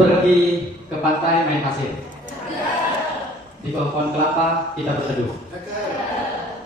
pergi ke pantai main pasir. Di pohon kelapa kita berteduh.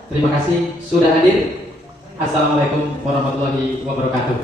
Terima kasih sudah hadir. Assalamualaikum warahmatullahi wabarakatuh.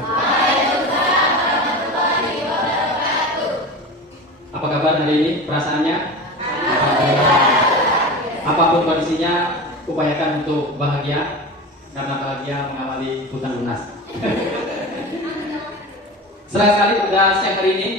Apa kabar hari ini? Perasaannya? Apapun kondisinya, upayakan untuk bahagia, karena bahagia mengawali hutan lunas. Senang sekali pada siang hari ini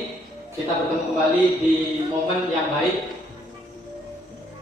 kita bertemu kembali di momen yang baik,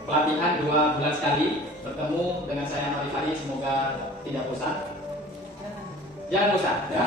pelatihan 2 bulan sekali bertemu dengan saya Marifani. Semoga tidak bosan. Jangan bosan ya.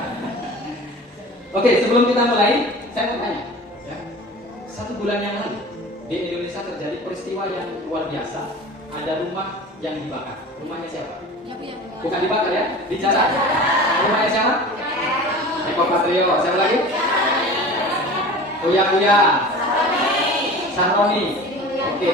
Oke, sebelum kita mulai, saya mau tanya ya. 1 bulan yang lalu di Indonesia terjadi peristiwa yang luar biasa. Ada rumah yang dibakar. Rumahnya siapa? Bukan dibakar ya, dijarah. Rumahnya siapa? Eko Patrio. Siapa lagi? Uya Sahroni. Oke.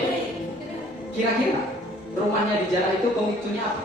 Kira-kira rumahnya dijarah itu pemicunya apa?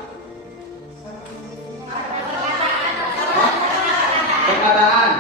Perkataan.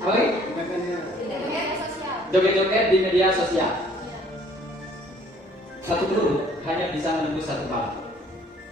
Oke? Joget-joget di media sosial. 1 peluru hanya bisa menembus 1 kepala.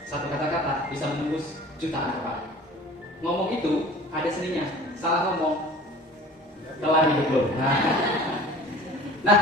1 kata-kata bisa menembus jutaan kepala. Ngomong itu ada seninya. Salah ngomong telah hidup lo. Nah,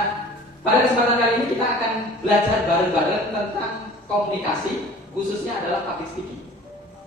pada kesempatan kali ini kita akan belajar bareng-bareng tentang komunikasi, khususnya adalah public speaking.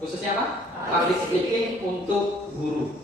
Khususnya apa? Public speaking untuk guru.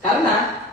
Karena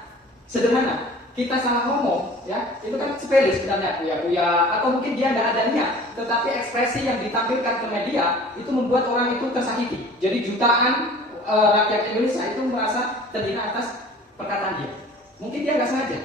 sederhana, kita salah ngomong, ya itu kan sepele sebenarnya, uya atau mungkin dia nggak ada niat, tetapi ekspresi yang ditampilkan ke media itu membuat orang itu tersakiti. Jadi jutaan rakyat Indonesia itu merasa terhina atas perkataan dia. Mungkin dia nggak sengaja,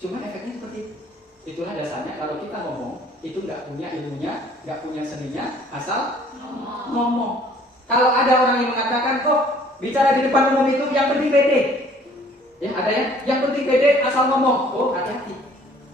cuma efeknya seperti itu. Itulah dasarnya kalau kita ngomong itu nggak punya ilmunya, nggak punya seninya, asal ngomong. Kalau ada orang yang mengatakan kok bicara di depan umum itu yang penting pede. Ya, ada ya, yang penting pede asal ngomong. Oh, hati-hati.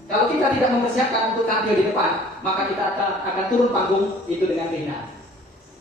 Kalau kita tidak mempersiapkan untuk tampil di depan, maka kita akan turun panggung itu dengan kehinaan.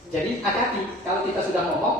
Jadi hati-hati, kalau kita sudah ngomong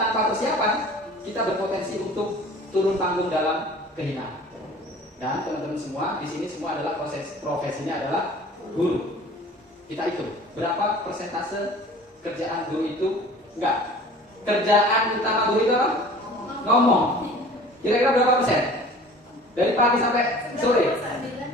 tanpa persiapan, kita berpotensi untuk turun panggung dalam kehinaan. Dan teman-teman semua di sini semua adalah profesinya adalah guru. Kita hitung berapa persentase kerjaan guru itu enggak. Kerjaan utama guru itu apa? Ngomong. Kira-kira berapa persen? Dari pagi sampai sore?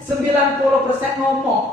90% ngomong.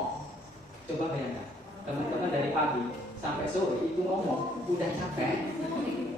Coba bayangkan, teman-teman dari pagi sampai sore itu ngomong, udah capek.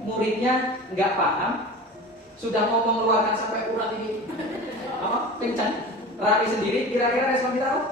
Muridnya nggak paham, sudah ngomong mengeluarkan sampai urat ini, apa? Kencang, lari sendiri. Kira-kira respon kita apa?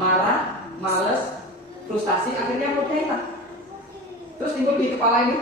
Marah, males, frustasi, akhirnya moodnya hilang. Terus timbul di kepala ini,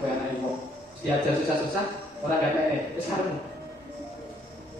bayangkan ini diajar susah-susah. Orang gak PNS, sekarang.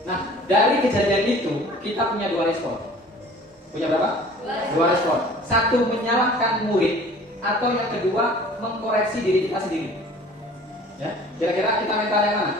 Nah, dari kejadian itu kita punya 2 respon. Punya berapa? 2 respon. 1 menyalahkan murid, atau yang kedua mengkoreksi diri kita sendiri. Ya, kira-kira kita mental yang mana?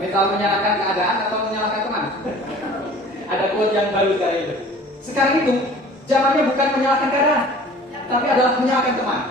Mental menyalahkan keadaan atau menyalahkan teman? Ada quote yang baru dari itu. Sekarang itu zamannya bukan menyalahkan keadaan, tapi adalah menyalahkan teman.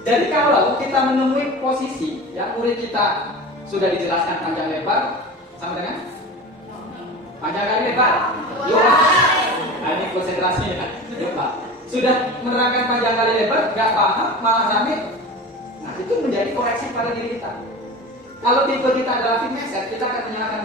Jadi kalau kita menemui posisi yang murid kita sudah dijelaskan panjang lebar, sama dengan panjang kali lebar, ini konsentrasinya, sudah menerangkan panjang kali lebar, nggak paham, malah rame. Nah itu menjadi koreksi pada diri kita. Kalau tipe kita adalah tim mindset, kita akan menyalahkan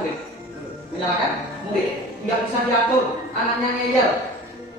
murid, nggak bisa diatur, anaknya ngeyel,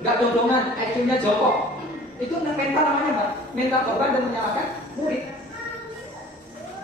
nggak dondongan, IQ-nya jongkok. Itu mental namanya Pak, mental korban dan menyalahkan murid.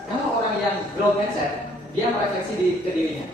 Kalau orang yang growth mindset, dia merefleksi ke dirinya.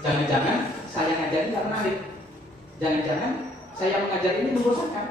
Jangan-jangan saya ngajar ini tidak menarik. Jangan-jangan saya mengajar ini membosankan.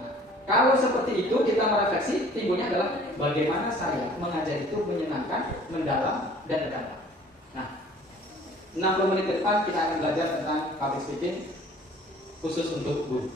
Nah, kalau seperti itu kita merefleksi, timbulnya adalah bagaimana saya mengajar itu menyenangkan, mendalam, dan berdampak. Nah, 60 menit ke depan kita akan belajar tentang public speaking khusus untuk guru.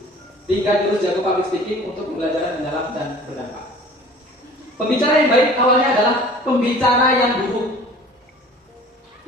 3 jurus jago public speaking untuk pembelajaran mendalam dan berdampak. Pembicara yang baik awalnya adalah pembicara yang buruk.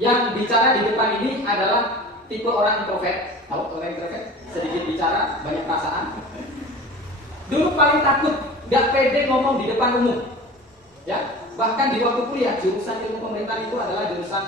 Yang bicara di depan ini adalah tipe orang introvert. Tahu orang introvert? Sedikit bicara, banyak perasaan. Dulu paling takut, gak pede ngomong di depan umum. Ya, bahkan di waktu kuliah jurusan ilmu pemerintahan itu adalah jurusan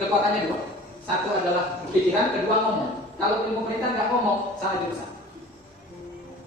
kekuatannya 2. Satu adalah pikiran, kedua ngomong. Kalau ilmu pengetahuan nggak ngomong, salah jurusan.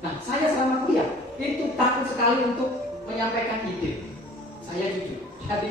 Nah, saya selama kuliah itu takut sekali untuk menyampaikan ide. Saya jujur. Jadi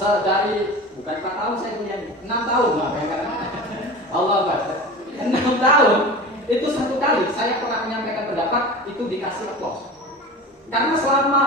dari bukan 4 tahun saya kuliah, 6 tahun lah bayangkan. Allah Akbar. 6 tahun itu satu kali saya pernah menyampaikan pendapat itu dikasih applause. Karena selama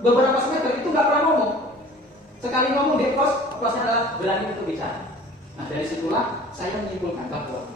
beberapa semester itu nggak pernah ngomong. Sekali ngomong di applause adalah berani untuk bicara. Nah dari situlah saya menyimpulkan bahwa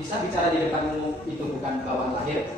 bisa bicara di depan umum itu bukan bawaan lahir,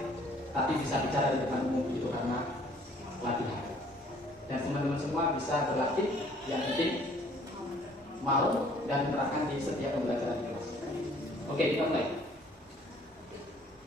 tapi bisa bicara di depan umum itu karena latihan. Dan teman-teman semua bisa berlatih, yang penting mau dan menerapkan di setiap pembelajaran di kelas. Oke, kita mulai.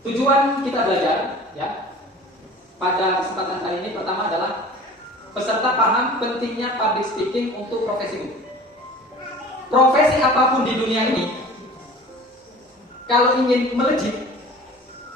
Tujuan kita belajar, ya, pada kesempatan kali ini pertama adalah peserta paham pentingnya public speaking untuk profesi guru. Profesi apapun di dunia ini, kalau ingin melejit,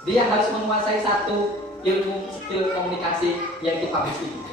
dia harus menguasai satu ilmu skill komunikasi, yaitu public speaking.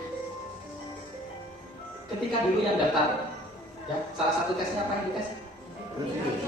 Ketika dulu yang daftar, ya, salah satu tesnya apa yang dites?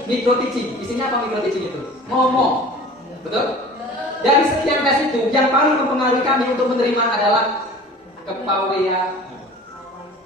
Micro teaching. Isinya apa micro teaching itu? Ngomong, betul? Dari sekian tes itu, yang paling mempengaruhi kami untuk menerima adalah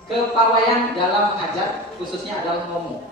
kepawaian dalam mengajar, khususnya adalah ngomong.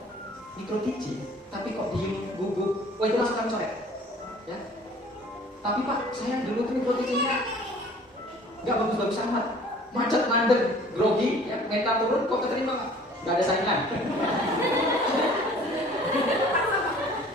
Micro teaching, tapi kok diem, gugup, wah itu langsung kami coret, ya. Tapi Pak, saya dulu tuh micro teachingnya nggak bagus-bagus amat, macet, mandek, grogi, ya, mental turun, kok keterima Pak? Nggak ada saingan.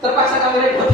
Terpaksa kami repot.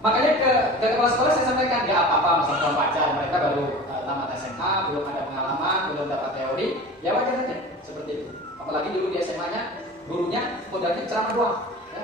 Makanya ke kepala sekolah saya sampaikan, nggak apa-apa masa pelajar, mereka baru tamat SMA, belum ada pengalaman, belum dapat teori, ya wajar aja seperti itu. Apalagi dulu di SMA-nya gurunya modalnya ceramah doang, ya.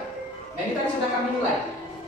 Nah ini tadi sudah kami nilai,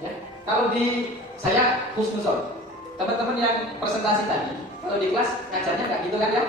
ya. Kalau di saya husnuzon, teman-teman yang presentasi tadi, kalau di kelas ngajarnya nggak gitu kan ya?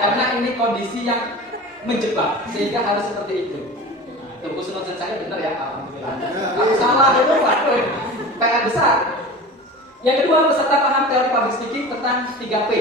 Karena ini kondisi yang menjebak, sehingga harus seperti itu. Nah, husnuzon saya benar ya, alhamdulillah. Kalau salah itu waduh, PR besar. Yang kedua, peserta paham teori public speaking tentang 3P.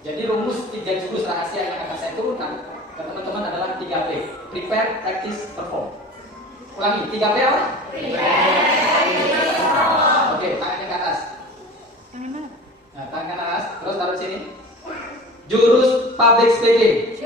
Jadi rumus 3 jurus rahasia yang akan saya turunkan ke teman-teman adalah 3P. Prepare, practice, perform. Ulangi, 3P apa? Oke, tangannya ke atas. Nah, tangan ke atas, terus taruh sini. Jurus public speaking.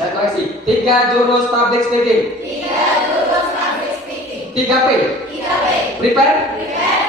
Saya koreksi, 3 jurus public speaking. 3P. Prepare,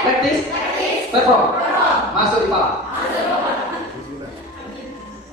practice, perform. Masuk di kepala.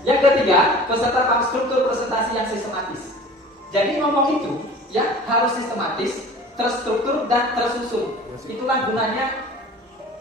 Yang ketiga, peserta paham struktur presentasi yang sistematis. Jadi ngomong itu ya harus sistematis, terstruktur dan tersusun. Itulah gunanya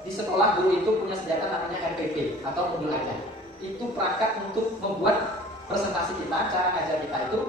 di sekolah guru itu punya senjata namanya RPP atau modul ajar. Itu perangkat untuk membuat presentasi kita, cara ngajar kita itu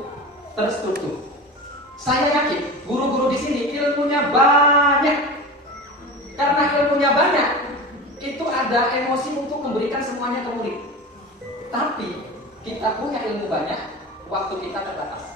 terstruktur. Saya yakin guru-guru di sini ilmunya banyak. Karena ilmunya banyak, itu ada emosi untuk memberikan semuanya ke murid. Tapi kita punya ilmu banyak, waktu kita terbatas.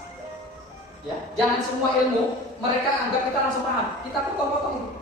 Ya, jangan semua ilmu mereka anggap kita langsung paham. Kita potong-potong.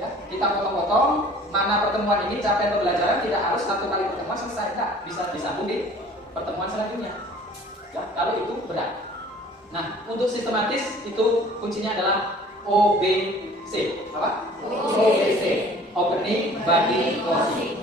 Ya, kita potong-potong. Mana pertemuan ini capaian pembelajaran tidak harus satu kali pertemuan selesai, tidak bisa disambung di pertemuan selanjutnya. Ya, kalau itu berat. Nah, untuk sistematis itu kuncinya adalah OBC. Apa? OBC. Opening, body, closing.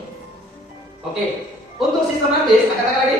Oke. Untuk sistematis, katakan lagi.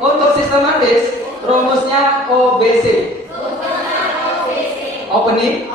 Untuk sistematis, rumusnya OBC. Opening,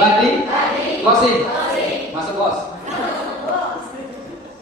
body, closing. Masuk bos.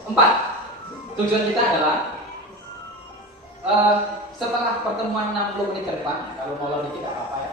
4. Tujuan kita adalah setelah pertemuan 60 menit ke depan, kalau molor dikit tidak apa-apa ya,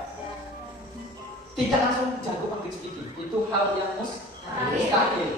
tidak langsung jago public speaking. Itu hal yang mustahil.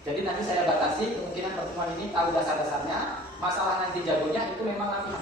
Jadi nanti saya batasi kemungkinan pertemuan ini tahu dasar-dasarnya. Masalah nanti jagonya itu memang latihan.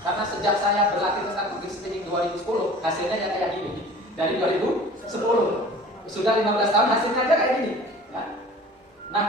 Karena sejak saya berlatih tentang public speaking 2010, hasilnya ya kayak gini. Dari 2010 sudah 15 tahun hasilnya aja kayak gini. Ya. Nah,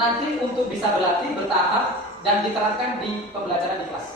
nanti untuk bisa berlatih bertahap dan diterapkan di pembelajaran di kelas.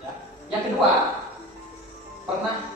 Ya. Yang kedua, pernah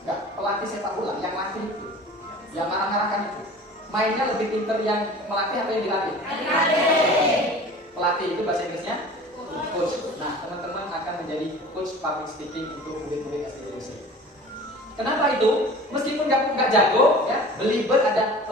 nggak pelatih sepak bola yang latih itu, yang marah-marahkan itu? Mainnya lebih pinter yang melatih apa yang dilatih? Pelatih itu bahasa Inggrisnya coach. Nah, teman-teman akan menjadi coach public speaking untuk murid-murid SD. Kenapa itu? Meskipun nggak jago, ya, belibet ada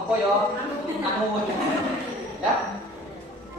apa ya, anu, ya.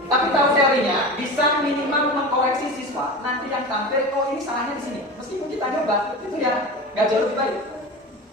Tapi tahu teorinya bisa minimal mengkoreksi siswa. Nanti yang tampil, oh ini salahnya di sini. Meskipun kita coba, itu ya nggak jauh lebih baik.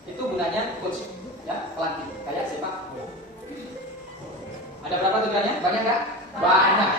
Itu gunanya coach, ya, pelatih. Kayak sepak bola. Ada berapa tujuannya? Banyak nggak? Banyak.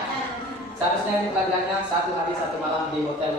Seharusnya ini pelajarannya 1 hari 1 malam di hotel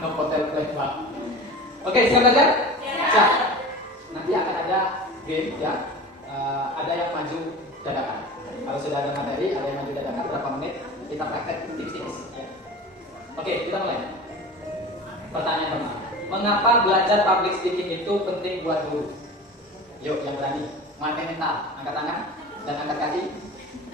Playboy. Oke, siap belajar? Siap. Nanti akan ada game, ya. Ada yang maju dadakan. Kalau sudah ada materi, ada yang maju dadakan berapa menit, kita praktek tipis-tipis, ya. Oke, kita mulai. Pertanyaan pertama. Mengapa belajar public speaking itu penting buat guru? Yuk, yang berani. Materi mental, angkat tangan dan angkat kaki.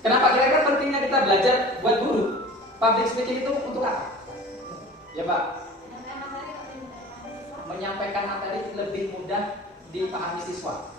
Kenapa kira-kira pentingnya kita belajar buat guru? Public speaking itu untuk apa? Ya Pak. Menyampaikan materi lebih mudah dipahami siswa.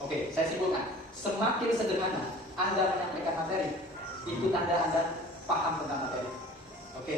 Oke, saya simpulkan. Semakin sederhana Anda menyampaikan materi, itu tanda Anda paham tentang materi. Oke.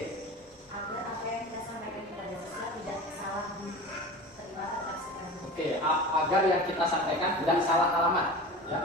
Agar apa yang kita sampaikan kepada siswa tidak salah diterima atau ditafsirkan. Oke, agar yang kita sampaikan tidak salah alamat. Ya.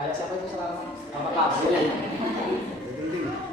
Kayak siapa itu salah alamat? Alamat palsu ya.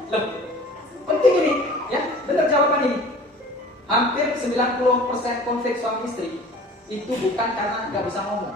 Loh, penting ini, ya. Benar jawaban ini. Hampir 90% konflik suami istri itu bukan karena nggak bisa ngomong.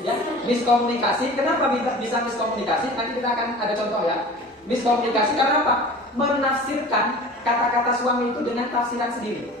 Ya, miskomunikasi. Kenapa bisa miskomunikasi? Nanti kita akan ada contoh, ya. Miskomunikasi karena apa? Menafsirkan kata-kata suami itu dengan tafsiran sendiri.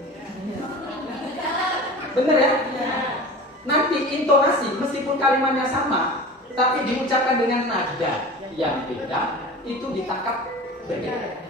Bener ya? Nanti intonasi meskipun kalimatnya sama, tapi diucapkan dengan nada yang beda, itu ditangkap berbeda.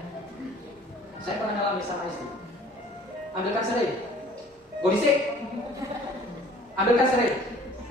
Saya pernah ngalami sama istri. Ambilkan serai. Godise. Ambilkan serai.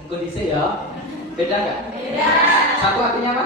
Godise ya. Beda nggak? Beda. Satu artinya apa?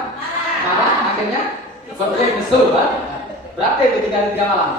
Marah. Akhirnya berarti nesu, kan? Berarti itu 3 malam.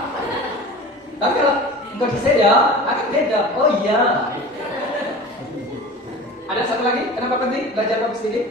Tapi kalau godise ya, akan beda. Oh iya. Ada satu lagi. Kenapa penting belajar public speaking?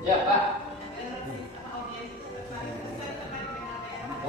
Ya Pak.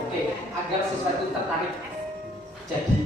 Oke, agar sesuatu tertarik. Jadi,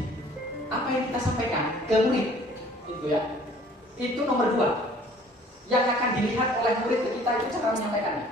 apa yang kita sampaikan ke murid, itu ya, itu nomor 2. Yang akan dilihat oleh murid ke kita itu cara menyampaikannya.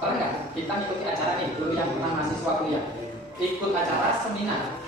Pernah nggak? Kita mengikuti acara nih, dulu yang pernah mahasiswa kuliah, ikut acara seminar,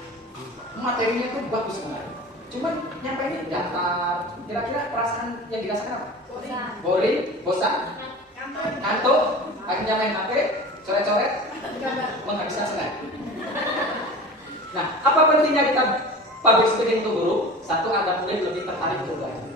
materinya itu bagus banget. Cuman nyampainya datar. Kira-kira perasaan yang dirasakan apa? Boring, bosan, ngantuk, akhirnya main HP, coret-coret, menghabiskan sengaja. Nah, apa pentingnya kita public speaking untuk guru? Satu, agar murid lebih tertarik untuk belajar.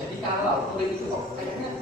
Jadi kalau murid itu kok kayaknya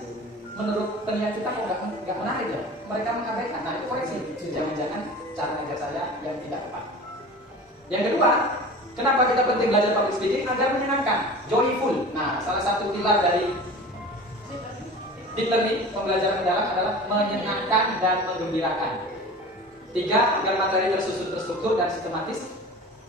menurut penilaian kita kok nggak menarik ya, mereka mengabaikan. Nah, itu koreksi. Jangan-jangan cara ngajar saya yang tidak tepat. Yang kedua, kenapa kita penting belajar public speaking? Agar menyenangkan, joyful. Nah, salah satu pilar dari deep learning, pembelajaran mendalam adalah menyenangkan dan menggembirakan. 3, agar materi tersusun terstruktur dan sistematis,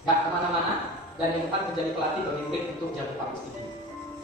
nggak kemana-mana. Dan yang 4, menjadi pelatih bagi murid untuk jago public speaking.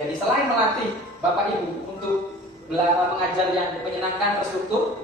Jadi selain melatih Bapak Ibu untuk mengajar yang menyenangkan terstruktur,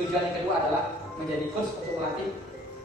tujuan yang kedua adalah menjadi coach untuk melatih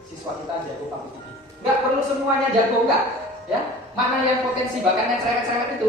siswa kita jago public speaking. Nggak perlu semuanya jago, nggak, ya. Mana yang potensi, bahkan yang cerewet-cerewet itu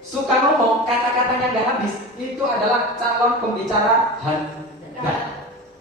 suka ngomong, kata-katanya nggak habis, itu adalah calon pembicara handal.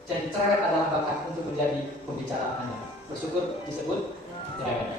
Jadi cerewet adalah bakat untuk menjadi pembicara handal. Bersyukur disebut cerewet.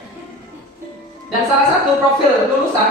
Dan salah satu profil lulusan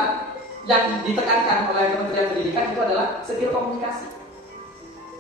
yang ditekankan oleh Kementerian Pendidikan itu adalah skill komunikasi.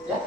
Ya,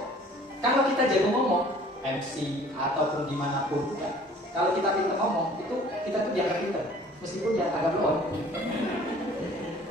kalau kita jago ngomong, MC ataupun dimanapun, ya, kalau kita pintar ngomong, itu kita tuh dianggap pintar, meskipun dia agak blon.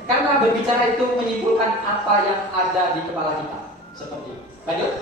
Karena berbicara itu menyimpulkan apa yang ada di kepala kita. Seperti itu. Lanjut.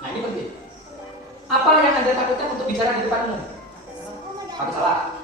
Nah, ini penting. Apa yang Anda takutkan untuk bicara di depan umum? Aku salah.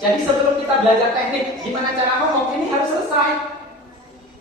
Jadi sebelum kita belajar teknik gimana cara ngomong, ini harus selesai.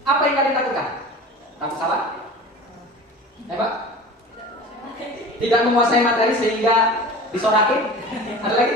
Apa yang kalian lakukan? Takut salah? Ya Pak? Tidak menguasai materi sehingga disorakin? Ada lagi?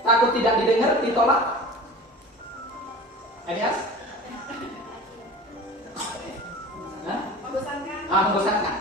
Takut tidak didengar, ditolak? Elias? Membosankan.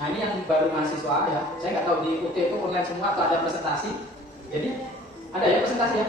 Nah, ini yang baru mahasiswa ya. Saya nggak tahu di UT itu online semua atau ada presentasi. Jadi ada ya presentasi ya.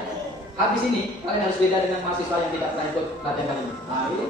Habis ini kalian harus beda dengan mahasiswa yang tidak pernah ikut latihan kali ini. Nah ini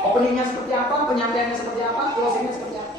openingnya seperti apa, penyampaiannya seperti apa, closingnya seperti apa.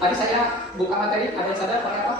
Tadi saya buka materi, ada yang sadar pakai apa?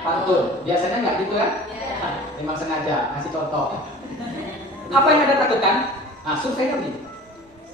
Pantun. Biasanya nggak gitu ya? Nah, memang sengaja ngasih contoh. Apa yang Anda takutkan? Nah, surveinya begini.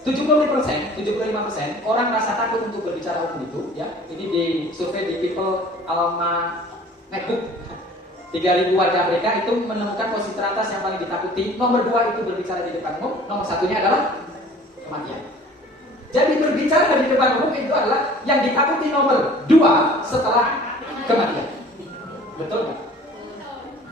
75% orang merasa takut untuk berbicara umum itu, ya. Ini di survei di People Alma Netbook. 3.000 warga Amerika itu menemukan posisi teratas yang paling ditakuti. Nomor 2 itu berbicara di depan umum, nomor 1-nya adalah kematian. Jadi berbicara di depan umum itu adalah yang ditakuti nomor 2 setelah kematian. Betul nggak?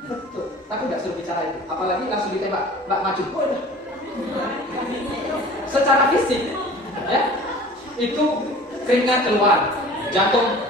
Betul. Tapi nggak suruh bicara itu. Apalagi langsung ditembak, Mbak maju. Oh, ya. Secara fisik, ya, itu keringat keluar, jantung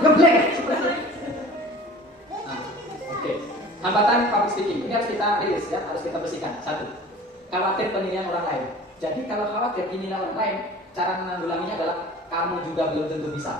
ngeblek. Nah, oke. Hambatan public speaking ini harus kita rilis ya, harus kita bersihkan. 1. Khawatir penilaian orang lain. Jadi kalau khawatir dinilai orang lain, cara menanggulanginya adalah kamu juga belum tentu bisa.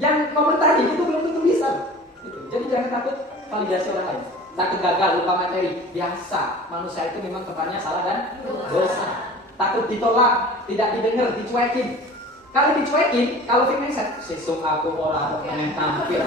Yang komentar itu belum tentu bisa. Gitu. Jadi jangan takut validasi orang lain. Takut gagal, lupa materi, biasa. Manusia itu memang tempatnya salah dan dosa. Takut ditolak, tidak didengar, dicuekin. Kalau dicuekin, kalau fake mindset, sesung aku orang yang tampil,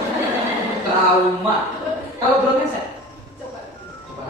trauma. Kalau belum mindset, coba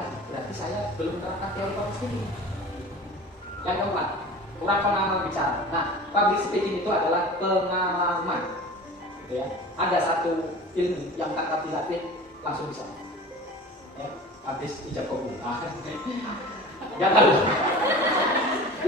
lagi. Berarti saya belum menerapkan teori public speaking. Yang keempat, kurang pengalaman bicara. Nah, public speaking itu adalah pengalaman. Gitu ya. Ada satu ilmu yang tak dilatih langsung bisa. Ya, habis ijab kabul. Gak tahu.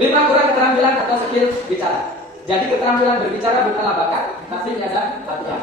5 kurang keterampilan atau skill bicara. Jadi keterampilan berbicara bukanlah bakat, tapi ada latihan.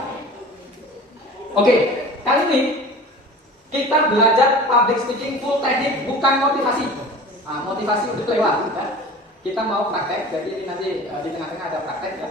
Oke, kali ini kita belajar public speaking full teknik, bukan motivasi. Nah, motivasi untuk lewat. Ya. Kita mau praktek, jadi ini nanti di tengah-tengah ada praktek ya.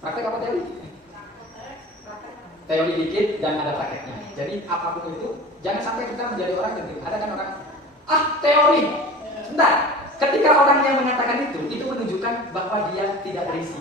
Praktek apa tadi? Teori dikit dan ada prakteknya. Jadi apapun itu, jangan sampai kita menjadi orang yang ada kan orang, teori. Sebentar. Ketika orang yang mengatakan itu menunjukkan bahwa dia tidak berisi.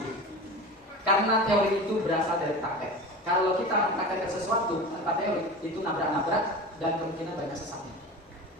Karena teori itu berasal dari praktek. Kalau kita mempraktekkan sesuatu tanpa teori, itu nabrak-nabrak dan kemungkinan banyak sesatnya.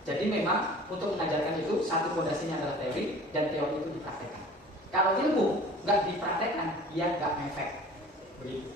Jadi memang untuk mengajarkan itu, satu fondasinya adalah teori, dan teori itu dipraktekkan. Kalau ilmu nggak dipraktekkan, dia nggak efek. Begitu.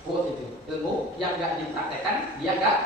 Quote itu. Ilmu yang nggak dipraktekkan, dia nggak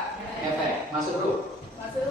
efek. Masuk dulu. Masuk.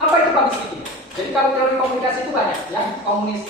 Apa itu public speaking? Jadi kalau teori komunikasi itu banyak, ya,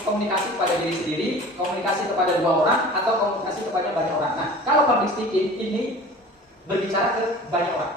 komunikasi kepada diri sendiri, komunikasi kepada 2 orang, atau komunikasi kepada banyak orang. Nah, kalau public speaking ini berbicara ke banyak orang.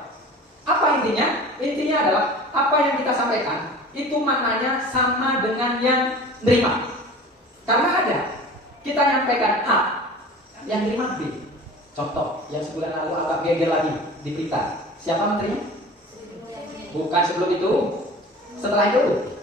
Apa intinya? Intinya adalah apa yang kita sampaikan itu maknanya sama dengan yang nerima. Karena ada kita nyampaikan A, yang nerima B. Contoh, yang sebulan lalu agak geger lagi di Blitar. Siapa menterinya? Bukan sebelum itu. Setelah itu,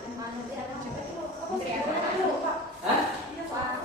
hah?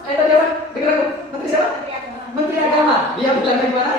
Tadi apa? Dengar aku. Menteri siapa? Menteri Agama. Dia bilang gimana?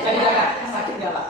Jadi jangan sakit nggak Pak?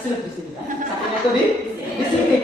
Sudah di sini kan? Sakitnya itu di sini.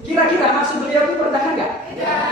Kira-kira maksud beliau itu bertahan nggak?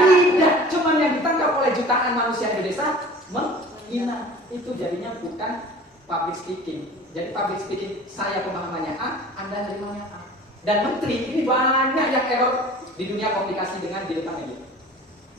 Tidak. Cuman yang ditangkap oleh jutaan manusia di desa menghina. Itu jadinya bukan public speaking. Jadi public speaking saya pemahamannya A, Anda nerimanya A. Dan menteri ini banyak yang error di dunia komunikasi dengan di depan media.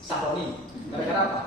Sahroni, gara-gara apa?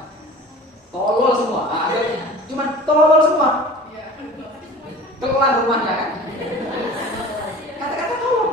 Tolol semua. Ada cuman tolol semua. Keluar rumahnya kan? Kata-kata tolol.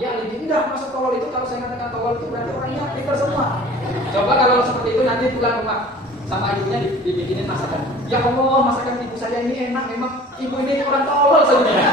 Dia lebih indah masuk tolol itu. Kalau saya katakan tolol itu berarti orangnya pintar semua. Coba kalau seperti itu nanti pulang rumah sama ibunya dibikinin masakan. Ya Allah, masakan ibu saya ini enak. Memang ibu ini orang tolol sebenarnya.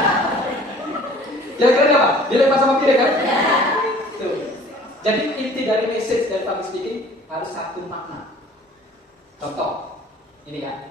Kira-kira apa? Dilempar sama piring kan? Tuh. Jadi inti dari message dari public speaking harus satu makna. Contoh, ini kan?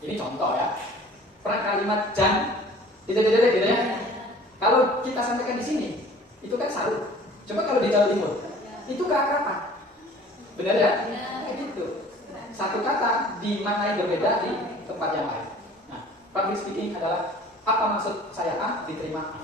Ini contoh ya. Prakalimat dan tidak gitu ya. Kalau kita sampaikan di sini, itu kan sarung. Coba kalau di Jawa Timur, itu keakraban. Benar ya? Kayak gitu. Satu kata dimaknai berbeda di tempat yang lain. Nah, public speaking adalah apa maksud saya A diterima A.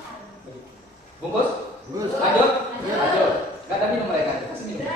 Bungkus? Lanjut? Lanjut. Gak ada minum mereka. Kasih minum.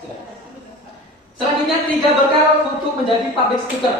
Sudah. Selanjutnya 3 bekal untuk menjadi public speaker.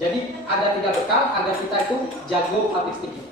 Jadi ada 3 bekal agar kita itu jago public speaking.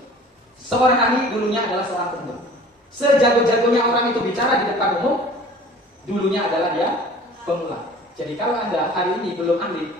Seorang ahli dulunya adalah seorang pemula. Sejago-jagonya orang itu bicara di depan umum, dulunya adalah dia pemula. Jadi kalau Anda hari ini belum ahli,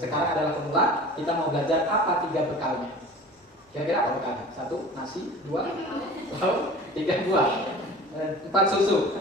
sekarang adalah pemula, kita mau belajar apa 3 bekalnya. Kira-kira apa bekalnya? 1 nasi, 2 lauk, 3 buah, 4 susu.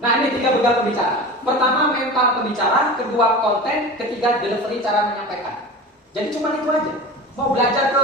Nah ini 3 bekal pembicara. Pertama mental pembicara, kedua konten, ketiga delivery cara menyampaikan. Jadi cuma itu aja. Mau belajar ke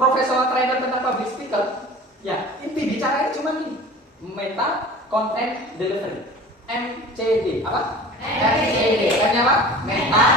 professional trainer tentang public speaker, ya inti bicara ini cuma ini. Mental, konten, delivery. MCD apa? MCD. M-nya apa? Mental,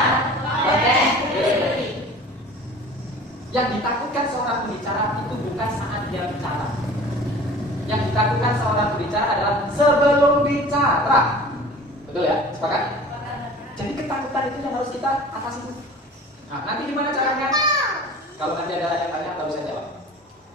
konten, delivery. Yang ditakutkan seorang pembicara itu bukan saat dia bicara. Yang ditakutkan seorang pembicara adalah sebelum bicara. Betul ya? Sepakat? Jadi ketakutan itu yang harus kita atasi. Nah, nanti gimana caranya? Kalau nanti ada yang tanya, baru saya jawab.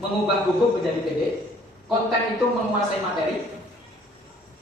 Mengubah gugup menjadi pede. Konten itu menguasai materi.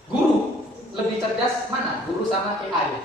Guru lebih cerdas mana? Guru sama AI.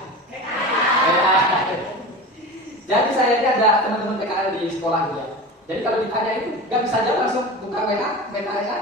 Jadi saya lihat ada teman-teman PKL di sekolah gitu ya. Jadi kalau ditanya itu nggak bisa jawab, langsung buka WA,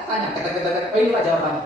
tanya, oh ini Pak jawabannya.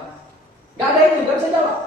Nggak ada itu, nggak bisa jawab.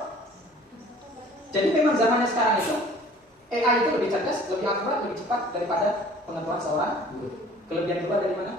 Jadi memang zamannya sekarang itu AI itu lebih cerdas, lebih akurat, lebih cepat daripada pengetahuan seorang guru. Kelebihan kedua dari mana?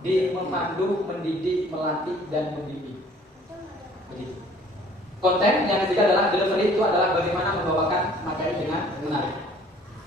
Di memandu, mendidik, melatih, dan membimbing. Begitu. Konten yang ketiga adalah delivery, itu adalah bagaimana membawakan materi dengan menarik.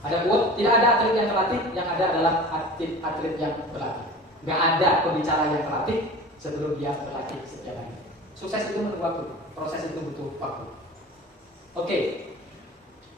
Ada quote, tidak ada atlet yang terlatih, yang ada adalah atlet yang berlatih. Nggak ada pembicara yang terlatih sebelum dia berlatih setiap hari. Sukses itu menunggu waktu, proses itu butuh waktu. Oke,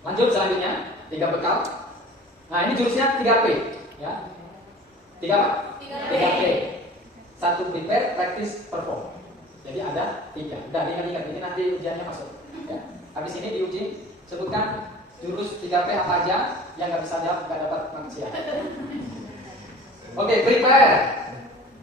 lanjut selanjutnya 3 bekal. Nah ini jurusnya 3P, ya. 3 apa? 3P. 1 prepare, practice, perform. Jadi ada 3. Udah ingat-ingat, ini nanti ujiannya masuk. Ya. Habis ini diuji, sebutkan jurus 3P apa aja yang nggak bisa jawab, nggak dapat manusia. Oke, prepare.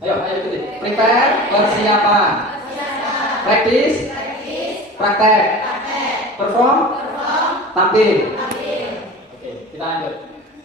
Ayo ikuti. Prepare, persiapan. Practice, praktek. Perform, tampil. Oke, kita lanjut.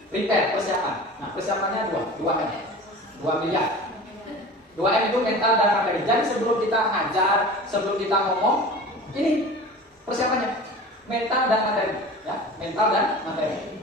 Prepare, persiapan. Nah, persiapannya 2 M. 2 miliar. 2 M itu mental dan materi. Jadi sebelum kita ngajar, sebelum kita ngomong, ini persiapannya. Mental dan materi. Ya, mental dan materi.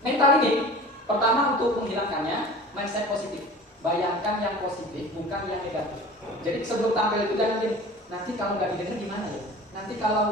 Mental ini pertama untuk menghilangkannya mindset positif. Bayangkan yang positif, bukan yang negatif. Jadi sebelum tampil itu jangan gini, nanti kalau nggak didengar gimana ya? Nanti kalau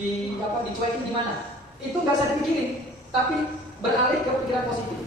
dicuekin gimana? Itu nggak usah dipikirin, tapi beralih ke pikiran positif.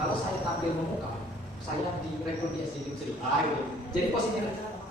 Kalau saya tampil memuka, saya direkrut di SD Negeri. Gitu. Jadi positif.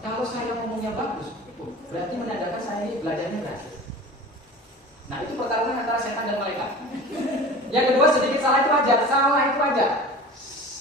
Kalau saya ngomongnya bagus, berarti menandakan saya ini belajarnya berhasil. Nah itu pertarungan antara setan dan malaikat. Yang kedua sedikit salah itu aja.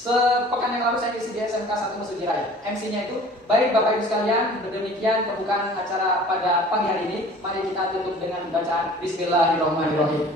Sepekan yang lalu saya isi di SMK 1 Mesuji Raya. MC-nya itu, baik Bapak Ibu sekalian, demikian pembukaan acara pada pagi hari ini. Mari kita tutup dengan bacaan Bismillahirrahmanirrahim.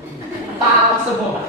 Tahu semua.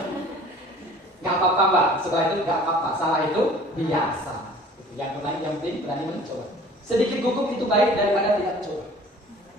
Gak apa-apa Mbak, setelah itu gak apa-apa. Salah itu biasa. Yang penting berani mencoba. Sedikit gugup itu baik daripada tidak mencoba.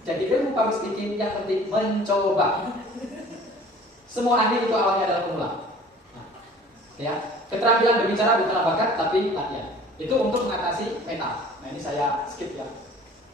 Jadi ilmu public speaking yang penting mencoba. Semua ahli itu awalnya adalah pemula. Nah, ya, keterampilan berbicara bukanlah bakat tapi latihan. Itu untuk mengatasi mental. Nah ini saya skip ya.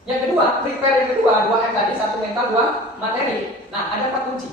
Yang kedua, prepare yang kedua, 2 M tadi, 1 mental, 2 materi. Nah ada 4 kunci.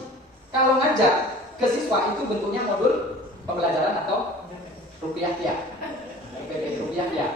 Kalau ngajak ke siswa itu bentuknya modul pembelajaran atau rupiah tiap. Rupiah tiap.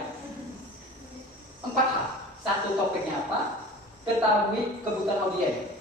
4 hal. 1 topiknya apa? Ketahui kebutuhan audiens.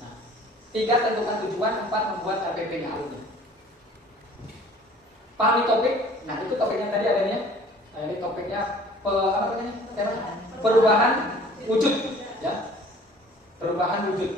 Nah, 3 tentukan tujuan, 4 membuat RPP-nya alurnya. Pahami topik. Nah, itu topiknya tadi adanya. Nah, ini topiknya perubahan wujud, ya. Perubahan wujud.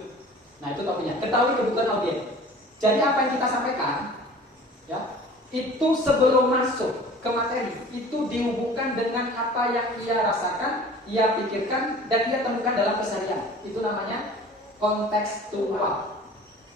Nah, itu topiknya. Ketahui kebutuhan audiens. Jadi apa yang kita sampaikan, ya, itu sebelum masuk ke materi, itu dihubungkan dengan apa yang ia rasakan, ia pikirkan, dan ia temukan dalam keseharian. Itu namanya kontekstual.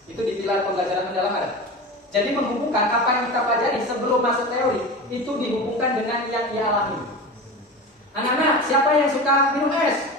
Itu di pilar pembelajaran mendalam ada. Jadi menghubungkan apa yang kita pelajari sebelum masuk teori, itu dihubungkan dengan yang ia alami. Anak-anak, siapa yang suka minum es?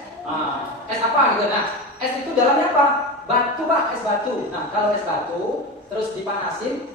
Es apa gitu? Nah, es itu dalamnya apa? batu Pak, es batu. Nah, kalau es batu terus dipanasin,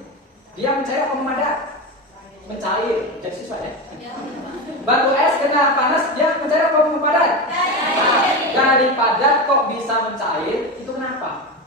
dia mencair apa memadat? Mencair. Jadi siswa ya. Batu es kena panas, dia mencair apa memadat? Nah, daripada kok bisa mencair, itu kenapa?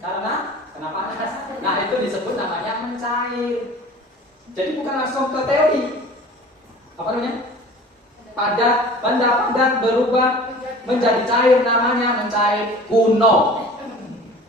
Karena kena panas. Nah, itu disebut namanya mencair. Jadi bukan langsung ke teori. Apa namanya? Padat, benda padat berubah menjadi cair, namanya mencair kuno.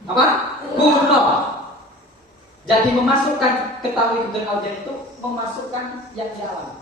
Apa? Kuno. Jadi memasukkan, ketahui dan audiens itu memasukkan yang di alam.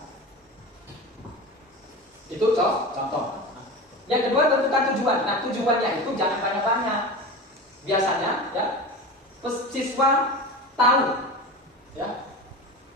Itu contoh. Yang kedua, tentukan tujuan. Nah, tujuannya itu jangan banyak-banyak. Biasanya ya, siswa tahu ya.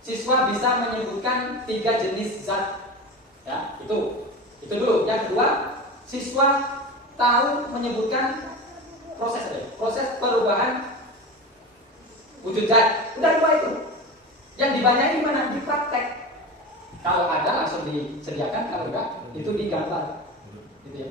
Siswa bisa menyebutkan 3 jenis zat. Ya, itu dulu. Yang kedua, siswa tahu menyebutkan proses perubahan wujud zat. Udah 2 itu. Yang dibanyakin di mana? Di praktek. Kalau ada langsung disediakan, kalau enggak itu digambar. Gitu ya.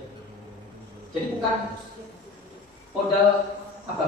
Jadi bukan modal apa?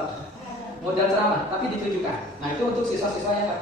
Modal ceramah, tapi ditujukan. Nah, itu untuk siswa-siswa yang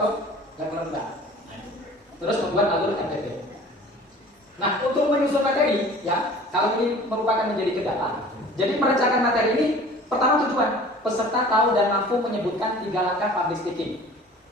nggak rendah. Terus membuat alur MTP. Nah, untuk menyusun materi, ya, kalau ini merupakan menjadi kendala. Jadi merencanakan materi ini, pertama tujuan, peserta tahu dan mampu menyebutkan 3 langkah public speaking.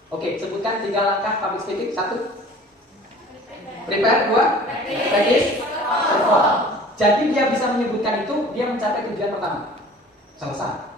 Oke, sebutkan 3 langkah public speaking. 1, prepare. 2, practice, perform. Jadi dia bisa menyebutkan itu, dia mencapai tujuan pertama. Selesai.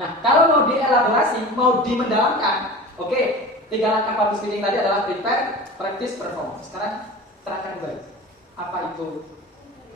Nah, kalau mau dielaborasi, mau dimendalamkan, oke, 3 langkah public speaking tadi adalah prepare, practice, perform. Sekarang terangkan kembali. Apa itu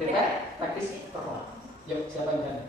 prepare, practice, perform? Yuk, siapa yang berani?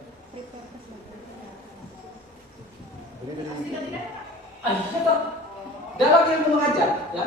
Dalam ilmu mengajar, ya.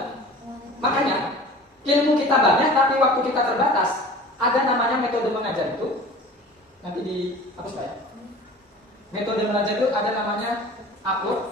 Makanya ilmu kita banyak, tapi waktu kita terbatas. Ada namanya metode mengajar itu. Nanti dihapus Pak ya. Metode mengajar itu ada namanya upload.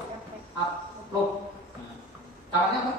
Kawannya apa?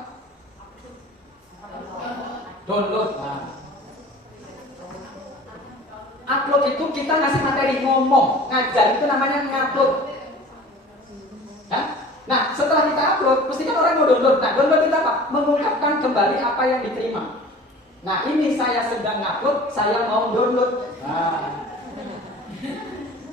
Download. Nah. Upload itu kita ngasih materi ngomong, ngajar itu namanya ngupload. Ya? Nah, setelah kita upload, pasti kan orang mau download. Nah, download kita apa? Mengungkapkan kembali apa yang diterima. Nah, ini saya sedang ngupload, saya mau download. Nah.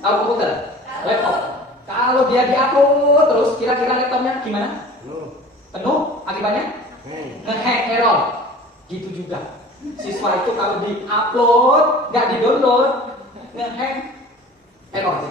Tahu komputer? Laptop. Kalau dia diupload terus, kira-kira laptopnya gimana? Penuh. Akibatnya? Nge-hang, error. Gitu juga. Siswa itu kalau di-upload, nggak di-download, nge-hang, error.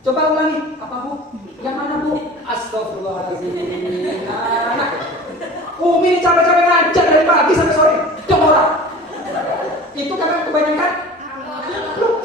Coba ulangi. Apa Bu? Yang mana Bu? Astagfirullahaladzim. Nah, Umi capek-capek ngajar dari pagi sampai sore. Demora. Itu karena kebanyakan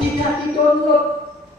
tidak di-download.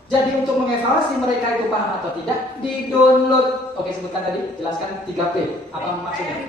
Jadi untuk mengevaluasi mereka itu paham atau tidak, di-download. Oke, sebutkan tadi, jelaskan 3P. Apa maksudnya?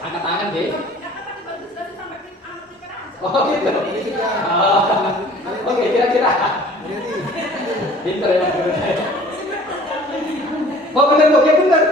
Angkat tangan, B. Oh gitu. Oke, kira-kira. Pinter ya. Oh bener kok, ya bener.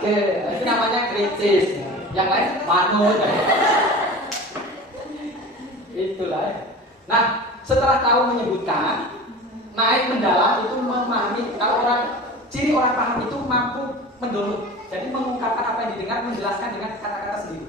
Oke, itu namanya kritis. Yang lain manut. Itulah. Nah, setelah tahu menyebutkan, naik mendalam itu memahami. Kalau ciri orang paham itu mampu mendownload. Jadi mengungkapkan apa yang didengar, menjelaskan dengan kata-kata sendiri.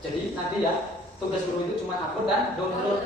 Jadi nanti ya, tugas guru itu cuma upload dan download.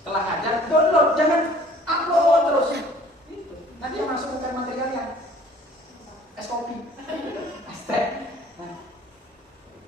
Setelah ngajar, download, jangan upload terus. Nanti yang masuk ke materi kalian. Es kopi. Hashtag. Nah,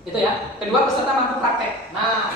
itu ya. Kedua, peserta mampu praktek. Nah,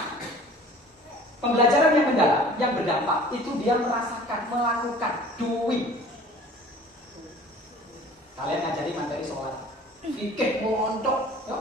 pembelajaran yang mendalam, yang berdampak, itu dia merasakan, melakukan, doing. Kalian ngajari materi sholat, fikih, mondok, ya,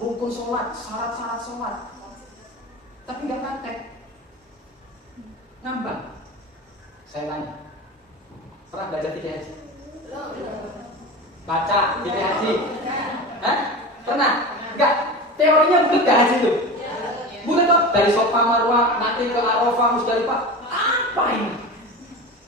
rukun sholat, syarat-syarat sholat, tapi nggak praktek, ngambang. Saya tanya, pernah belajar fikih haji? Baca fikih haji? Hah? Pernah? Enggak. Teorinya bulat gak haji itu? Bulat kok. Dari Sofa Marwah nanti ke Arafah Musdalifah. Apa ini?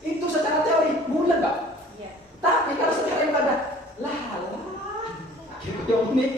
Itu secara teori bulat gak? Tapi kalau secara ibadah, itu unik.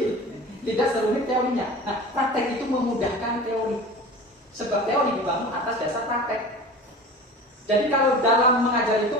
Tidak serumit teorinya. Nah, praktek itu memudahkan teori. Sebab teori dibangun atas dasar praktek. Jadi kalau dalam mengajar itu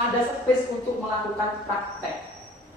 ada space untuk melakukan praktek.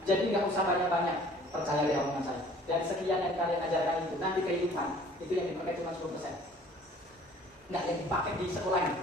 Jadi nggak usah banyak-banyak, percaya deh omongan saya. Dari sekian yang kalian ajarkan itu, nanti kehidupan itu yang dipakai cuma 10%. Nggak yang dipakai di sekolah ini.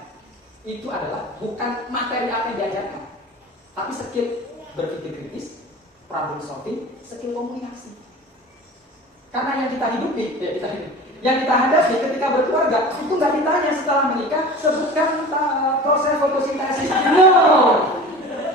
Itu adalah bukan materi apa yang diajarkan, tapi skill berpikir kritis, problem solving, skill komunikasi. Karena yang kita hidupi, yang kita hadapi ketika berkeluarga itu nggak ditanya setelah menikah sebutkan proses fotosintesis. No,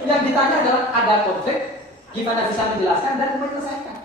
yang ditanya adalah ada konflik, gimana bisa menjelaskan dan menyelesaikan.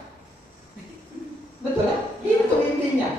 Betul ya? Itu intinya.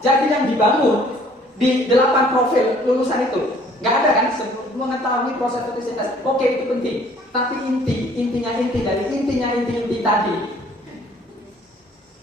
Jadi yang dibangun di 8 profil lulusan itu nggak ada kan mengetahui proses fotosintesis. Oke, itu penting. Tapi intinya inti tadi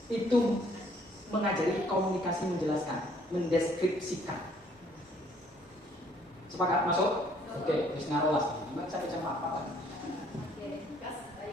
itu mengajari komunikasi, menjelaskan, mendeskripsikan. Sepakat masuk? Oke, wis ngarolas. Gimana sampai jam apa?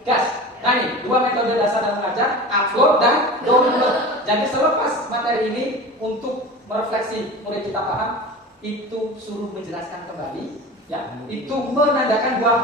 Gas. Nah ini, 2 metode dasar dalam mengajar, upload dan download. Jadi selepas materi ini untuk merefleksi murid kita paham, itu suruh menjelaskan kembali, ya. Itu menandakan buah.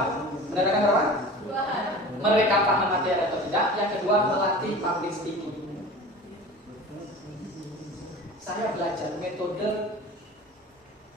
Menandakan apa? Mereka paham materi atau tidak. Yang kedua, melatih public speaking. Saya belajar metode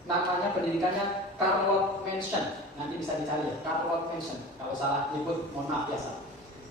namanya pendidikannya Carlot Mansion. Nanti bisa dicari ya, Carlot Mansion. Kalau salah nyebut, mohon maaf biasa.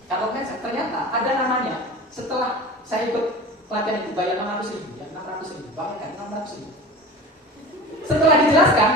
Carlot Mansion ternyata ada namanya. Setelah saya ikut pelatihan itu bayar 600.000, ya 600.000, bayangkan 600.000. Setelah dijelaskan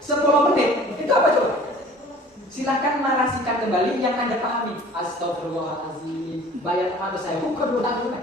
10 menit, itu apa coba? Silahkan narasikan kembali yang Anda pahami. Astagfirullahaladzim, bayar 600 saya buka 2 tahun.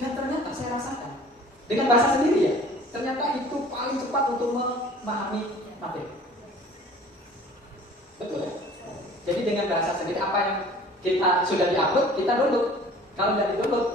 Dan ternyata saya rasakan dengan bahasa sendiri ya, ternyata itu paling cepat untuk memahami materi. Betul ya? Jadi dengan bahasa sendiri apa yang kita sudah diupload, kita download. Kalau tidak di-download,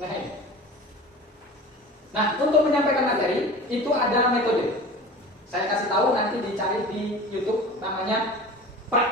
ngehem. Nah, untuk menyampaikan materi itu ada metode. Saya kasih tahu, nanti dicari di YouTube, namanya PREP.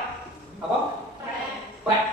Apa? PREP.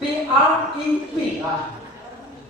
P-R-E-P. Nah,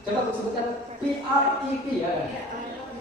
coba aku sebutkan P-R-E-P ya.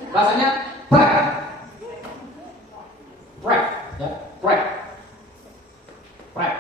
Bahasanya PREP. PREP, ya, PREP. PREP.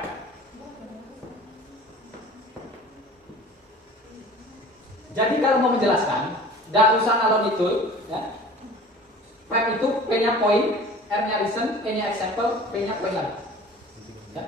Jadi kalau mau menjelaskan, nggak usah ngalor itu, ya. PREP itu P-nya point, R-nya reason, E-nya example, P-nya question. Ya.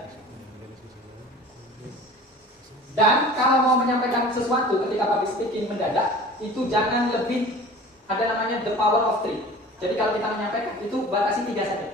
Dan kalau mau menyampaikan sesuatu ketika public speaking mendadak, itu jangan lebih, ada namanya the power of 3. Jadi kalau kita menyampaikan, itu batasi 3 saja.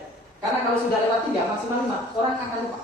Karena kalau sudah lewat 3, maksimal 5, orang akan lupa.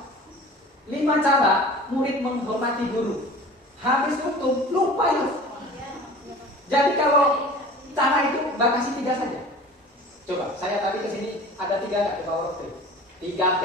5 cara murid menghormati guru. Habis tutup, lupa itu. Jadi kalau cara itu batasi 3 saja. Coba, saya tadi kesini ada 3 nggak di power of 3? 3P,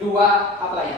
2 apa lagi?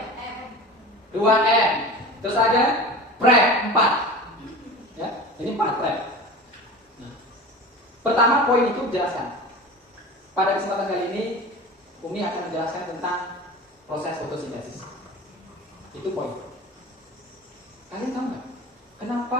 2M, terus ada PREP 4. Ya, ini 4 PREP. Nah, pertama poin itu jelaskan. Pada kesempatan kali ini, Umi akan menjelaskan tentang proses fotosintesis. Itu poin. Kalian tahu nggak? Kenapa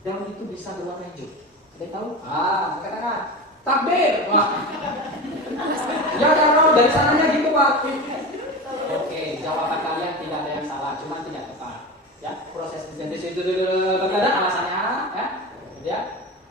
daun itu bisa berwarna hijau? Kalian tahu? Katakan takbir. Wah. Ya kalau dari sananya gitu Pak. Oke, jawaban kalian tidak ada yang salah, cuma tidak tepat. Ya, proses fotosintesis itu berbeda alasannya, ya.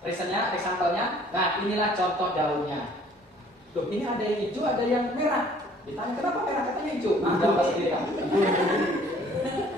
Reasonnya, example-nya. Nah, inilah contoh daunnya. Loh, ini ada yang hijau, ada yang merah. Ditanya kenapa merah, katanya hijau. Nah, jawab sendiri kamu.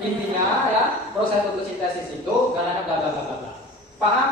Intinya ya, proses fotosintesis itu bla bla bla. Paham?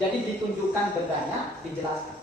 Jadi ditunjukkan bendanya, dijelaskan.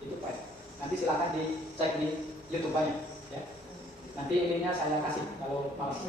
Itu Pak. Nanti silakan dicek di YouTube-nya, ya. Nanti ininya saya kasih kalau malas.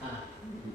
Nah,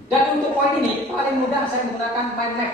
dan untuk poin ini paling mudah saya menggunakan mind map.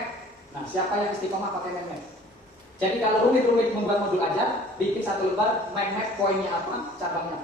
Nah, siapa yang istiqomah pakai mind map? Jadi kalau rumit-rumit membuat modul ajar, bikin 1 lembar mind map poinnya apa, cabangnya.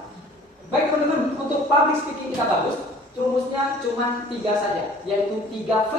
Baik teman-teman, untuk public speaking kita bagus, rumusnya cuma 3 saja, yaitu 3V.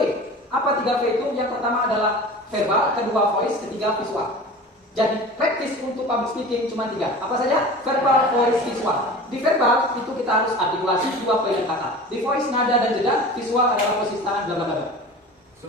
Apa 3V itu? Yang pertama adalah verbal, kedua voice, ketiga visual. Jadi praktis untuk public speaking cuma 3. Apa saja? Verbal, voice, visual. Di verbal itu kita harus artikulasi 2 pilihan kata. Di voice nada dan jeda, visual adalah posisi tangan bla bla bla.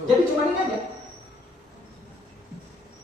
Jadi cuma ini aja.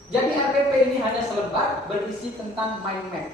Jadi RPP ini hanya selembar berisi tentang mind map.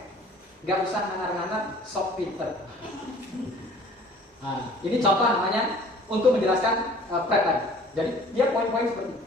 Gak usah nganar-nganar, sok pinter. Nah, ini contoh namanya untuk menjelaskan prep tadi. Jadi dia poin-poin seperti ini.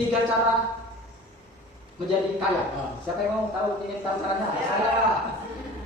3 cara menjadi kaya. Siapa yang mau tahu ingin tahu caranya? Saya.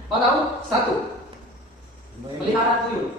Mau tahu? 1. Melihara tuyul.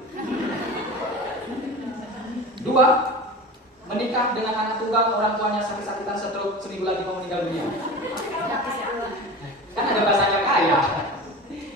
2. Menikah dengan anak tunggal, orang tuanya sakit-sakitan stroke, seminggu lagi mau meninggal dunia. Kan ada bahasanya kaya.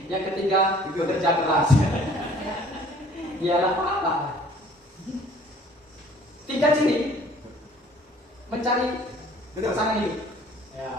Yang ketiga, bekerja keras. Iyalah apa? 3 ciri mencari pasangan hidup. Ya.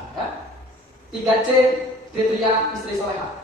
3C kriteria istri soleha.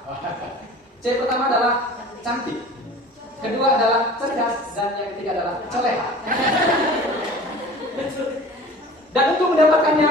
C pertama adalah cantik. Kedua adalah cerdas dan yang ketiga adalah coleha. Dan untuk mendapatkannya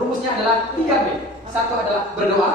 rumusnya adalah 3B. 1 adalah berdoa,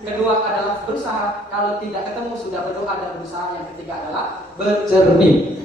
kedua adalah berusaha, kalau tidak ketemu sudah berdoa dan berusaha, yang ketiga adalah bercermin.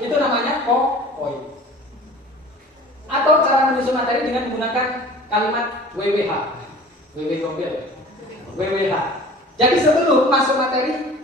Itu namanya poin. Atau cara menyusun materi dengan menggunakan kalimat WWH. WWH. Jadi sebelum masuk materi,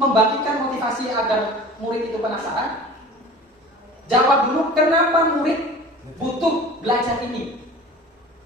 membagikan motivasi agar murid itu penasaran, jawab dulu kenapa murid butuh belajar ini.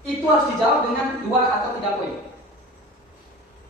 Itu harus dijawab dengan 2 atau 3 poin.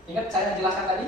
Ingat saya jelaskan tadi,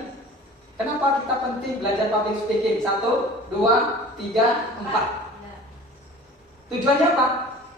kenapa kita penting belajar public speaking? 1, 2, 3, 4. Tujuannya apa?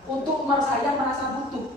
Untuk saya merasa butuh.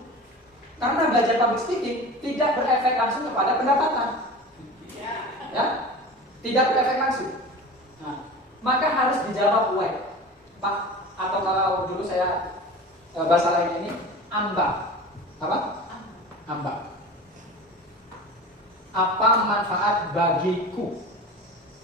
Karena belajar public speaking tidak berefek langsung kepada pendapatan. Ya? Tidak berefek langsung. Nah, maka harus dijawab why. Pak, atau kalau dulu saya bahasa lainnya ini ambak. Apa? Ambak. Apa manfaat bagiku?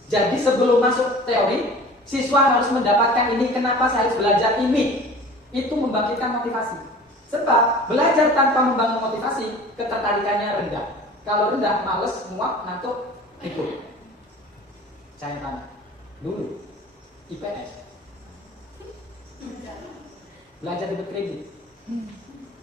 Jadi sebelum masuk teori, siswa harus mendapatkan ini, kenapa saya harus belajar ini. Itu membangkitkan motivasi. Sebab belajar tanpa membangun motivasi, ketertarikannya rendah. Kalau rendah, males, muak, ngantuk, ikut. Saya tanya, dulu IPS belajar debit kredit,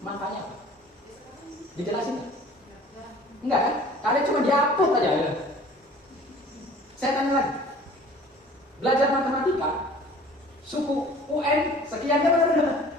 manfaatnya apa? Dijelasin nggak? Enggak kan? Kalian cuma diaput aja ya. Saya tanya lagi, belajar matematika, suku UN sekiannya benar?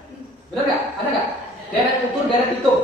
Benar nggak? Ada nggak? Deret ukur, deret hitung.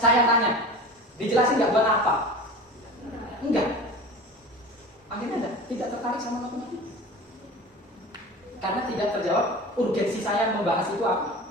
Saya tanya, dijelasin nggak buat apa? Enggak. Akhirnya tidak tertarik sama matematika. Karena tidak terjawab urgensi saya membahas itu apa.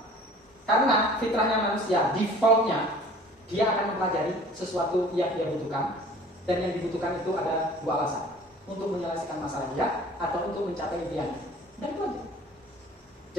Karena fitrahnya manusia, defaultnya dia akan mempelajari sesuatu yang dia butuhkan. Dan yang dibutuhkan itu ada 2 alasan. Untuk menyelesaikan masalah dia atau untuk mencapai impian. Dan itu aja.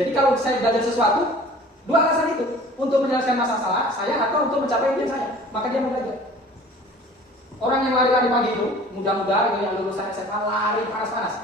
Jadi kalau saya belajar sesuatu, 2 alasan itu. Untuk menyelesaikan masalah saya atau untuk mencapai impian saya. Maka dia mau belajar. Orang yang lari-lari pagi itu, mudah-mudahan itu yang lulusan SMA lari panas-panas.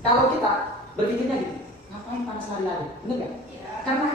Kalau kita berpikirnya gitu, ngapain panas lari-lari? Bener nggak? Ya. Karena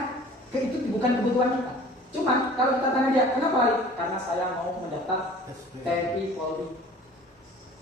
itu bukan kebutuhan kita. Cuma kalau kita tanya dia, kenapa lari? Karena saya mau mendaftar TNI Polri.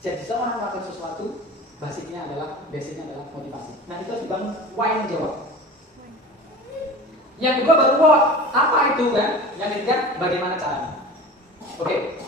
Jadi seorang melakukan sesuatu, basicnya adalah motivasi. Nah itu harus dibangun why menjawab. Yang kedua baru what, apa itu kan? Yang ketiga bagaimana caranya. Oke.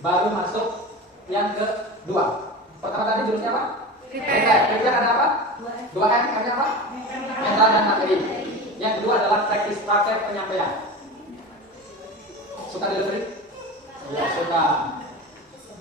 Baru masuk yang kedua. Pertama tadi jurusnya apa? Kriteria ada apa? 2M, ada apa? Mental dan materi. Yang kedua adalah praktis praktek penyampaian. Suka delivery? Ya suka.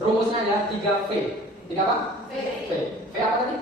Rumusnya ya 3V. 3 apa? V. V apa tadi?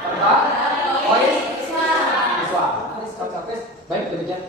Verbal, voice, visual. Baik, demikian.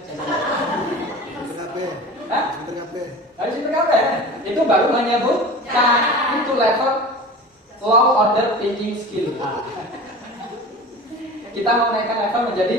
Dari situ itu baru menyebutkan itu level low order thinking skill. Kita mau naikkan level menjadi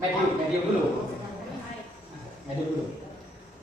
medium dulu.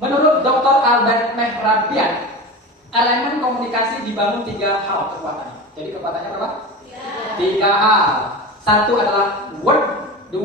Menurut Dr. Albert Mehrabian, elemen komunikasi dibangun 3 hal kekuatannya. Jadi kekuatannya berapa? 3 hal. 1 adalah word, 2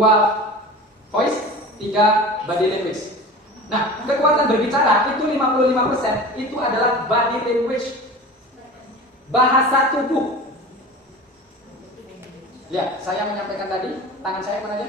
voice, 3 body language. Nah, kekuatan berbicara itu 55% itu adalah body language, bahasa tubuh. Ya, saya menyampaikan tadi, tangan saya mana aja?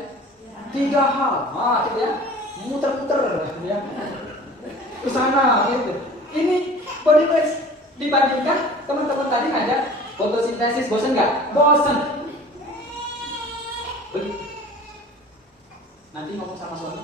3 hal. Itu ya. muter-muter ya. Ke sana gitu. Ini body language dibandingkan teman-teman tadi ngajak fotosintesis, bosan nggak? Bosan. Begitu. Nanti ngomong sama suami,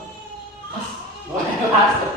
Mas, boleh masuk.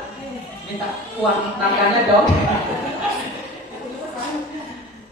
Minta uang tangganya dong.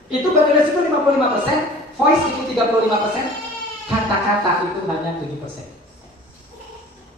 Itu body language itu 55%, voice itu 35%, kata-kata itu hanya 7%.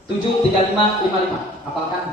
7, 35, 55. Hafalkan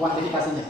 kuantifikasinya.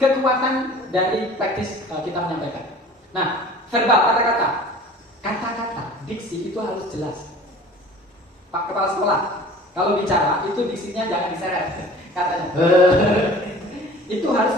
Kekuatan dari praktis kita menyampaikan. Nah, verbal, kata-kata. Kata-kata, diksi itu harus jelas. Pak Kepala Sekolah, kalau bicara itu diksinya jangan diseret. Katanya, itu harus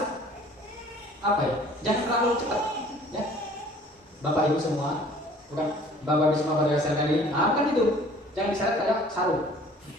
apa ya? Jangan terlalu cepat. Ya. Bapak Ibu semua, bukan Bapak Ibu semua pada dasarnya ini. Nah, bukan itu. Jangan diseret kayak sarung.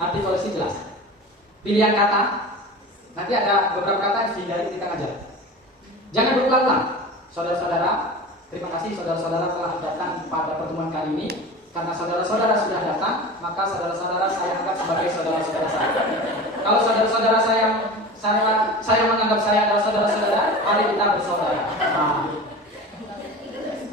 Artikulasi jelas. Pilihan kata. Nanti ada beberapa kata yang dihindari ketika ngajar. Jangan berulang-ulang. Saudara-saudara, terima kasih saudara-saudara telah datang pada pertemuan kali ini. Karena saudara-saudara sudah datang, maka saudara-saudara saya anggap sebagai saudara-saudara saya. Kalau saudara-saudara saya menganggap saya adalah saudara-saudara, mari kita bersaudara.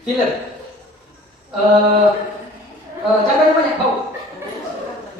Filler. Jangan banyak-banyak bau.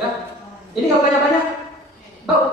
Ya. Ini kalau banyak-banyak bau.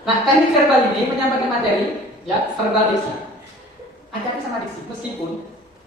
Nah, teknik verbal ini menyampaikan materi, ya, verbal diksi. Hati-hati sama diksi, meskipun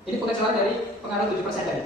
ini pengecualian dari pengaruh 7% tadi.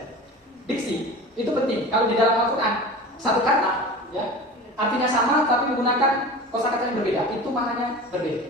Diksi itu penting. Kalau di dalam Al-Quran satu kata, ya, artinya sama tapi menggunakan kosakata yang berbeda, itu maknanya berbeda.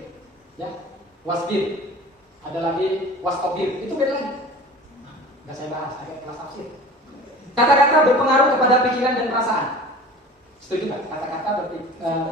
Ya, wasbir, ada lagi waskobir, itu beda lagi. Nggak saya bahas, agak kelas tafsir. Kata-kata berpengaruh kepada pikiran dan perasaan. Setuju nggak? Kata-kata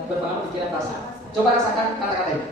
berpengaruh pikiran dan perasaan. Coba rasakan kata-kata ini.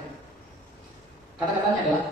Kata-katanya adalah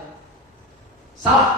salah.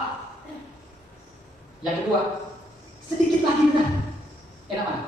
Yang kedua, sedikit lagi benar. Enak mana?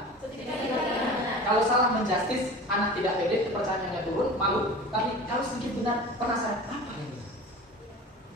Kalau salah menjustis, anak tidak pede, kepercayaannya turun, malu. Tapi kalau sedikit benar, penasaran apa yang benar?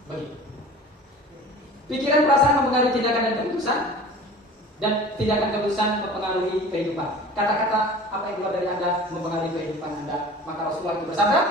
Begitu. Pikiran perasaan mempengaruhi tindakan dan keputusan, dan tindakan keputusan mempengaruhi kehidupan. Kata-kata apa yang keluar dari Anda mempengaruhi kehidupan Anda. Maka Rasulullah itu bersabda,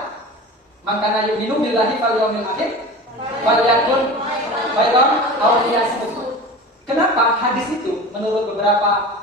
"Man kana yu'minu billahi wal yawmil akhir, falyakun khairan aw liyasmut." Kenapa hadis itu menurut beberapa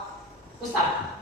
ustaz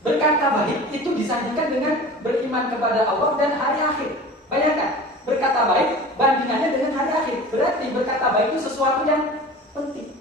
berkata baik itu disandingkan dengan beriman kepada Allah dan hari akhir? Bayangkan, berkata baik bandingannya dengan hari akhir. Berarti berkata baik itu sesuatu yang penting.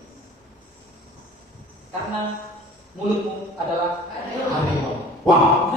Karena mulutmu adalah harimau. Wow.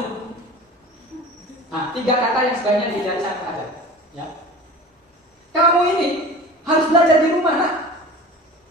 Nah, 3 kata yang sebaiknya dihindari saat mengajar. Ya. Kamu ini harus belajar di rumah, nak.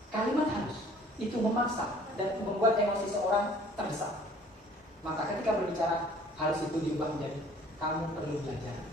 Kalimat harus itu memaksa dan membuat emosi seorang terdesak. Maka ketika berbicara harus itu diubah menjadi kamu perlu belajar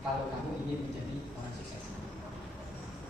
kalau kamu ingin menjadi orang sukses.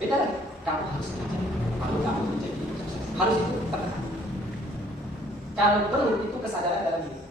Beda lagi, kamu harus belajar kalau kamu menjadi sukses. Harus itu tertekan. Kalau perlu itu kesadaran dalam diri.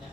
Ya.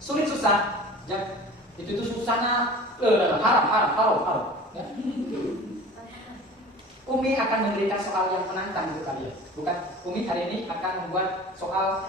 Sulit susah, ya. Itu susahnya haram. Ya. Umi akan memberikan soal yang menantang untuk kalian. Bukan, Umi hari ini akan membuat soal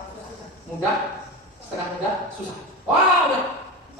mudah, setengah mudah, susah. Wah, udah.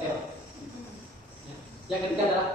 Ayo. Yang ketiga adalah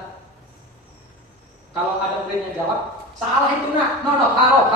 kalau ada murid yang jawab salah itu nak, no, haram,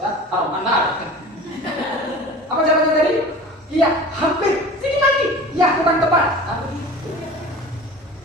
ya, haram, benar. Apa jawabannya tadi? Iya, hampir, sedikit lagi. Iya, kurang tepat.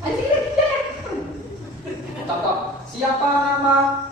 Ayo sedikit lagi. Contoh, siapa nama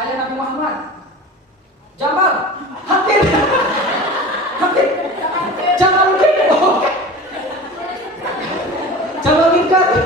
ayah Nabi Muhammad? Jamal. Hampir. Jamaluddin. Jamaluddin.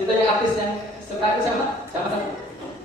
Kita yang artis yang suka itu sama.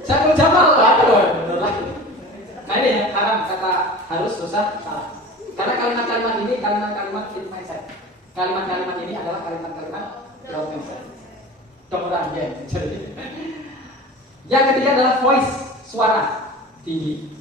Saya Jamal. Nah ini ya, haram kata harus susah salah. Karena kalimat-kalimat ini kalimat-kalimat fit mindset. Kalimat-kalimat ini adalah kalimat-kalimat growth mindset. Kemudian ya, jadi. Yang ketiga adalah voice, suara tinggi.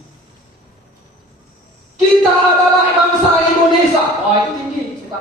Kita adalah bangsa Indonesia. Oh itu tinggi, suka.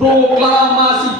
Proklamasi.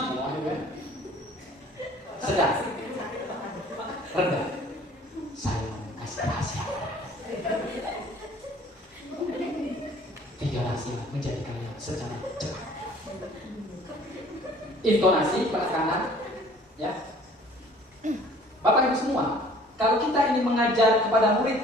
Sedang. Rendah. Saya mau kasih rahasia. secara cepat. Intonasi, penekanan, ya. Bapak Ibu semua, kalau kita ini mengajar kepada murid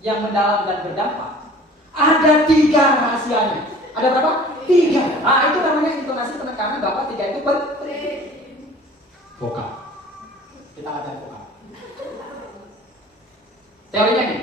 yang mendalam dan berdampak, ada 3 rahasianya. Ada berapa? 3. Nah, itu namanya intonasi, penekanan. Bapak 3 itu penting. Vokal. Kita ajar vokal. Teorinya nih,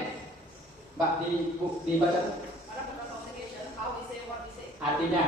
Mbak dibaca tuh. Artinya,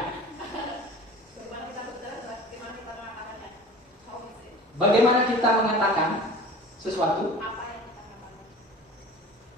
bagaimana kita mengatakan sesuatu,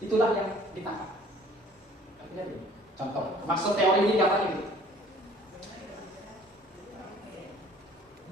itulah yang ditangkap. Contoh, maksud teori ini apa ini?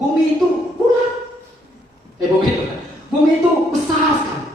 Bumi itu bulat. Bumi itu besar sekali.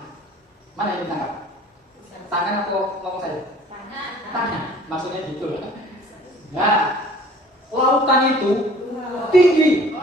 Mana yang ditangkap? Tangan atau ngomong saja? Tangan. Maksudnya gitu. Nah, lautan itu tinggi.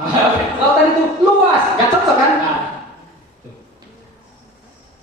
Lautan itu luas. Gak cocok kan? Nah,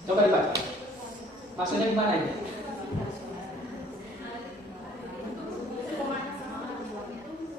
coba dibaca. Maksudnya gimana ini?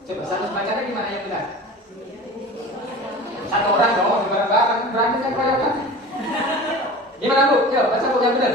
Coba satu bacanya gimana yang benar? Satu orang dong, bareng-bareng, berani kan proyekkan? Gimana Bu? Yuk, baca Bu yang benar.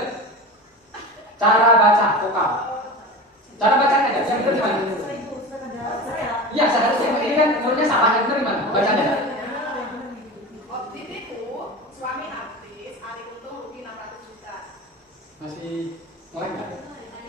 Cara baca vokal. Cara bacanya aja, yang benar gimana? Iya, seharusnya ini kan menurutnya salah, yang benar gimana? Bacanya. Suami artis, Ari Untung rugi 600 juta. Masih mulai nggak?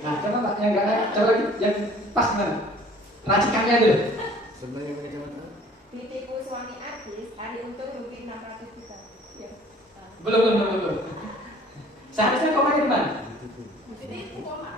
Nah, coba Mbak, yang nggak naik, coba lagi, yang pas gimana? Racikannya dulu. Sebenarnya kacamata. Ditipu suami artis, Ari Untung rugi 600 juta. Ya. Belum. Seharusnya komanya di mana? Ditipu koma.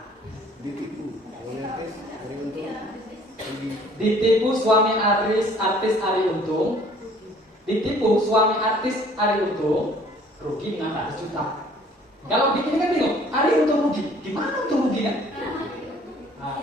Ditipu oleh artis Ari Untung. Ditipu suami artis Ari Untung. Ditipu suami artis Ari Untung rugi 600 juta. Kalau bikin kan bingung, Ari Untung rugi, gimana untung rugi kan? Nah,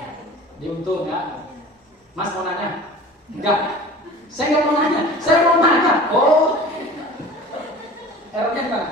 diuntung ya. Mas mau nanya? Enggak. Saya nggak mau nanya. Saya mau nanya. Oh, errornya di mana?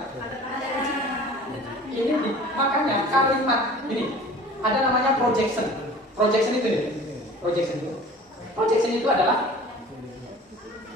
Ini makanya kalimat ini ada namanya projection. Projection itu nih. Projection itu adalah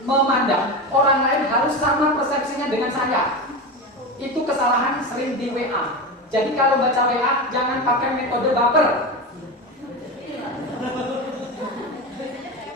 memandang orang lain harus sama persepsinya dengan saya. Itu kesalahan sering di WA. Jadi kalau baca WA jangan pakai metode baper.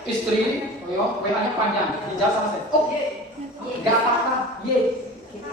Istri, WA-nya panjang, dijawab sama saya. Oh, nggak apa-apa, ye.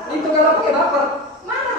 Itu kalau pakai baper, mana?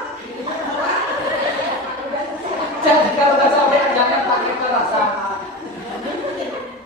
Jadi kalau baca WA jangan pakai perasaan.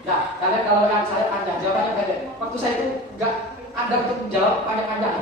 Nah, karena kalau yang saya panjang, jawabannya pendek. Waktu saya itu nggak ada untuk jawab panjang-panjang.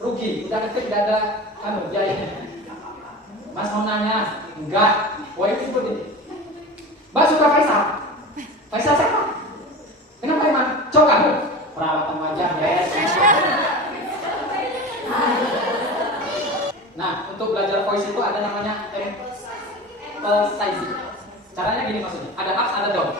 Rugi, udah ketik nggak ada biaya. Mas mau nanya? Enggak. Wah itu sebut ini. Mbak suka Faisal? Faisal siapa? Kenapa emang? Coba Bu. Perawatan wajah, yes. Nah, untuk belajar voice itu ada namanya emphasizing. Caranya gini maksudnya, ada ups, ada down.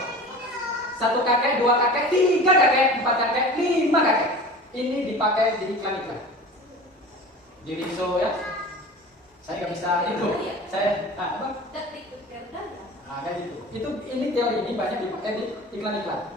1 kakek, 2 kakek, 3 kakek, 4 kakek, 5 kakek. Ini dipakai di iklan-iklan. Di Rinso ya. Saya nggak bisa itu. Saya, apa? Nah, kayak gitu. Ini teori ini banyak dipakai di iklan-iklan.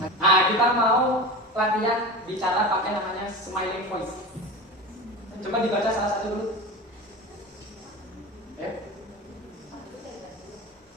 Nah, kita mau latihan bicara pakai namanya smiling voice. Coba dibaca salah satu dulu.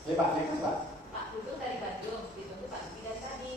Pak, Pak. Pak Dudung dari Bandung, ditunggu Pak Dudi dari tadi.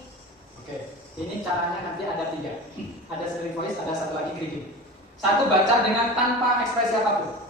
Oke, ini caranya nanti ada 3. Ada smiling voice, ada satu lagi greeting. 1 baca dengan tanpa ekspresi apapun.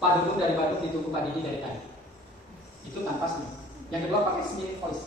Pak Dudung dari Bandung ditunggu Pak Didi dari tadi. Itu tanpa senyum. Yang kedua pakai smiling voice.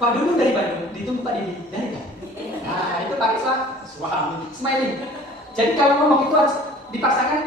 Pak Dudung dari Bandung ditunggu Pak Didi dari tadi. Nah, itu pakai suami smiling. Jadi kalau ngomong itu harus dipaksakan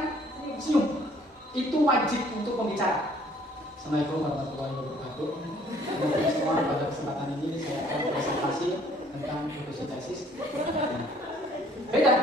senyum. Itu wajib untuk pembicara. Assalamualaikum warahmatullahi wabarakatuh. Teman-teman semua, pada kesempatan ini saya akan presentasi tentang fotosintesis. Beda.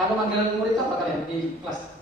Kalau manggil murid apa kalian di kelas?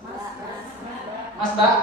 Mas, Mbak.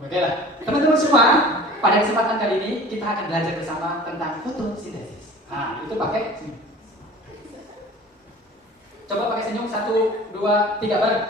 Oke lah. Teman-teman semua, pada kesempatan kali ini kita akan belajar bersama tentang fotosintesis. Nah, itu pakai senyum. Coba pakai senyum, 1, 2, 3 bareng.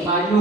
Kemayu.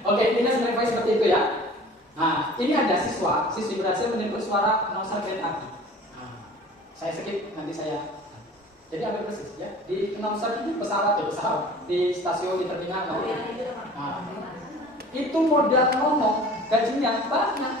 Oke, ini sebenarnya seperti itu ya. Nah, ini ada siswi berhasil menimbul suara nosa band api. Nah, saya skip, nanti saya. Jadi ambil persis ya. Di nosa ini pesawat di stasiun, di terminal. Nah, itu modal ngomong, gajinya banyak.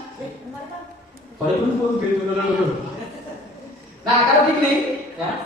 Nah, kalau diklik, ya,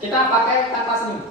kita pakai tanpa senyum.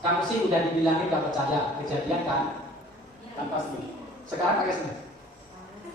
Kamu sih udah dibilangin gak percaya, kejadian kan? Tanpa senyum. Sekarang pakai senyum.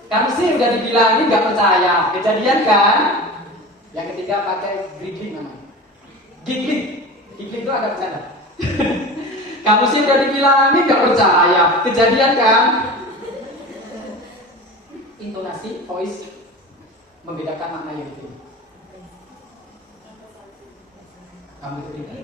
Kamu sih udah dibilangin gak percaya, kejadian kan? Yang ketiga pakai giggling namanya. Giggling itu agak bercanda. Kamu sih udah dibilangin gak percaya, kejadian kan? Intonasi, voice membedakan makna yang itu. Kamu itu pintar,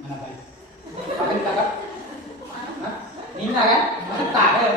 mana baik? Apa yang ditangkap? Nina kan? Mantap ya.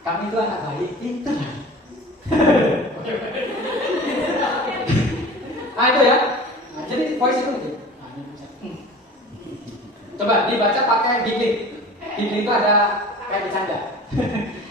Kamu itu anak baik, pintar. Nah itu ya. Nah, jadi voice itu gitu. Nah, ini coba dibaca pakai giggling. Giggling itu ada kayak bercanda.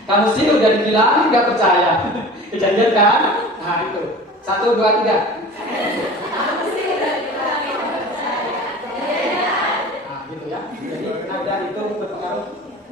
Kamu sih udah dibilang nggak percaya. Kejadian kan? Nah itu. 1, 2, 3. Nah gitu ya. Jadi nada itu berpengaruh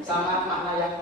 sama makna yang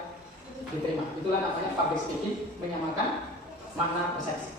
diterima. Itulah namanya public speaking, menyamakan makna persepsi.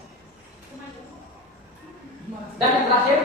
Dan yang terakhir,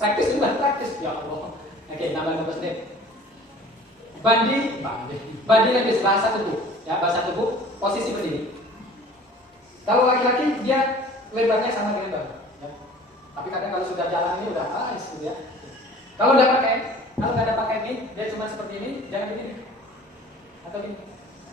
praktis. Ya Allah. Oke, nambah 15 menit. Bandi lebih bahasa tubuh. Ya, bahasa tubuh, posisi berdiri. Kalau laki-laki dia lebarnya sama dengan bahu. Ya. Tapi kadang kalau sudah jalan ini udah gitu ya. Kalau nggak ada pakai ini, dia cuma seperti ini, jangan begini. Atau gini.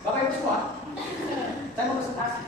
Bapak Ibu semua, saya mau presentasi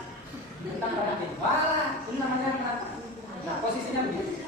tentang parenting. Wah, ini namanya apa? Nah, posisinya begini.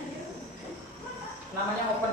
Namanya open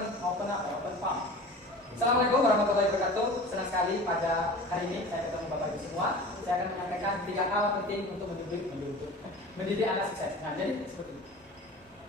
palm. Assalamualaikum warahmatullahi wabarakatuh. Senang sekali pada hari ini saya ketemu Bapak Ibu semua. Saya akan menyampaikan 3 hal penting untuk mendidik anak sukses. Nah, jadi seperti ini.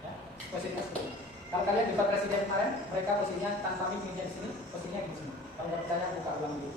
Ya, posisinya seperti ini. Kalau kalian debat presiden kemarin, mereka posisinya tanpa mic di sini, posisinya di sini. Kalau nggak percaya, buka ulang dulu.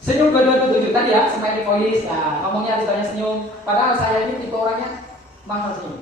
Senyum 227 tadi ya, smiley voice. Nah, ngomongnya harus banyak senyum. Padahal saya ini tipe orangnya mahal senyum.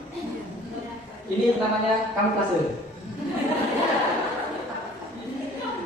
Ini namanya kamuflase.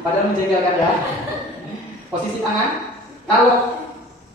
Padahal menjengkelkan ya. Posisi tangan, kalau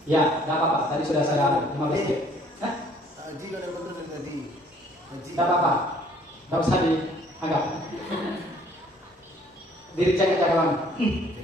ya, nggak apa-apa. Tadi sudah saya 15 menit. Hah? Haji kalau betul dari tadi. Nggak apa-apa. Nggak usah dianggap. Diri jaga kawan.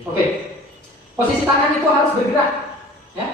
Oke. Posisi tangan itu harus bergerak, ya.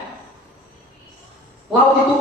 Laut itu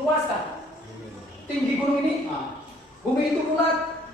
luas kan? Tinggi gunung ini, bumi itu bulat.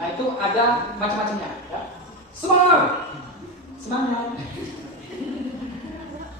Nah itu ada macam-macamnya, ya. Semangat.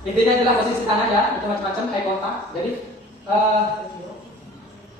Intinya adalah posisi tangan ya, itu macam-macam, eye contact. Jadi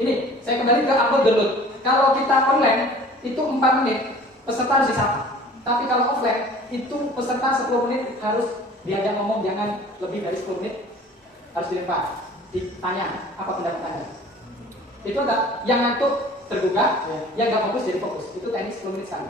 ini saya kembali ke upload gelut. Kalau kita online itu 4 menit peserta harus disapa. Tapi kalau offline itu peserta 10 menit harus diajak ngomong, jangan lebih dari 10 menit harus dilempar, ditanya apa pendapat Anda. Itu ada yang ngantuk terbuka, yang nggak fokus jadi fokus. Itu teknik 10 menit sekali,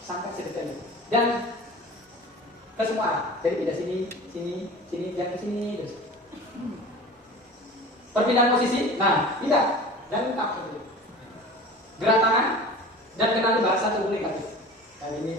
sampai sedetail itu. Dan ke semua arah, jadi tidak sini, jangan sini terus. Perpindahan posisi, nah tidak, dan tetap seperti itu. Gerak tangan dan kenali bahasa tubuh negatif. Kayak ini.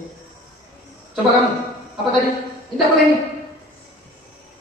Coba kamu, apa tadi? Tidak boleh nih.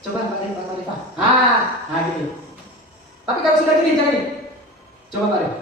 Coba Mbak Rifah. Nah gini. Tapi kalau sudah gini, jangan gini. Coba Mbak Rifah.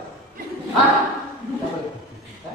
Tidak boleh. Ya.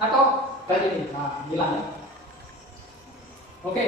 Atau kayak gini. Nah, hilang ya. Oke.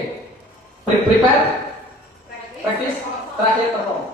Prepare. Practice. Terakhir perform.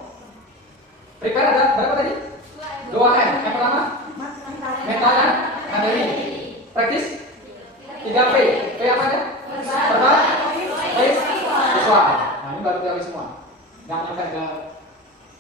Prepare ada berapa tadi? 2 M. Yang pertama? Mental dan materi. Practice. 3 P. P apa ya? Pertama, face, visual. Nah ini baru teori semua. Nggak ada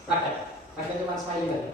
praktek. Praktek cuma smiley tadi.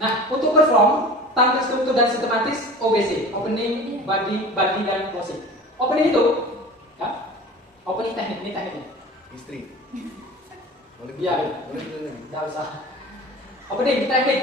Nah untuk perform, tampil struktur dan sistematis OBC, opening, body, dan closing. Opening itu, ya, opening teknik, ini tekniknya. Istri. Iya, Boleh. nggak usah. Opening teknik.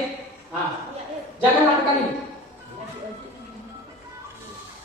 Nah, jangan lakukan ini.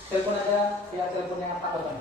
Telepon aja via telepon yang apa botol.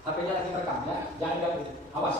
HP-nya lagi merekam ya, jangan ganggu. Awas.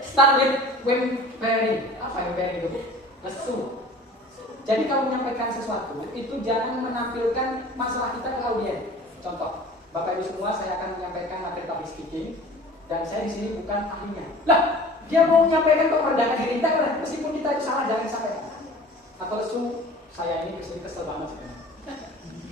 Start with whimpering. Apa whimpering itu? Lesu. Jadi kalau menyampaikan sesuatu itu jangan menampilkan masalah kita ke audiens. Contoh, Bapak Ibu semua, saya akan menyampaikan materi public speaking dan saya di sini bukan ahlinya. Lah, dia mau menyampaikan kok merendahkan diri kita kan? Meskipun kita itu salah jangan sampaikan. Atau lesu, saya ini kesini kesel banget sebenarnya.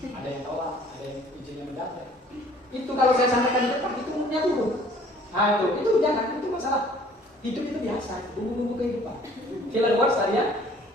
Ada yang tolak, ada yang izinnya mendadak. Itu kalau saya sampaikan di depan itu umumnya dulu. Nah itu jangan, itu masalah. Hidup itu biasa, bumbu-bumbu kehidupan. Filler words tadi ya.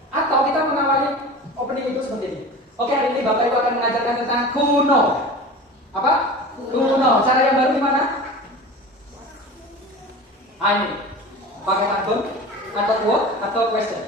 Atau kita mengawali opening itu seperti ini. Oke, hari ini Bapak Ibu akan mengajarkan tentang kuno. Apa? Kuno. Cara yang baru gimana? Ini pakai pantun atau quote atau question.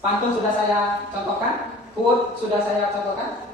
Pantun sudah saya contohkan, quote sudah saya contohkan.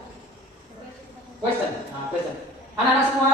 Question. Nah, question. Anak-anak semua,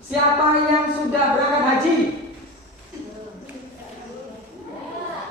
siapa yang sudah berangkat haji?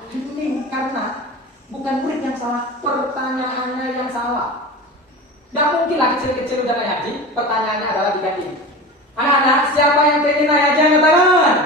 Ini karena bukan murid yang salah, pertanyaannya yang salah. Gak mungkin lah kecil-kecil udah naik haji, pertanyaannya adalah diganti. Anak-anak, siapa yang pengen naik haji angkat tangan?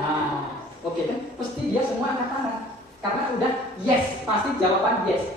Nah, oke kan? Pasti dia semua angkat tangan. Karena udah yes, pasti jawaban yes.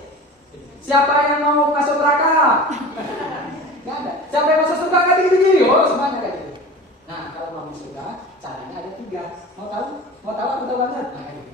Siapa yang mau masuk neraka? Gak ada. Siapa yang masuk surga kan begini? Oh, semuanya kayak gitu. Nah, kalau mau masuk surga, caranya ada 3. Mau tahu? Mau tahu? Aku tahu banget. Nah, kayak gitu.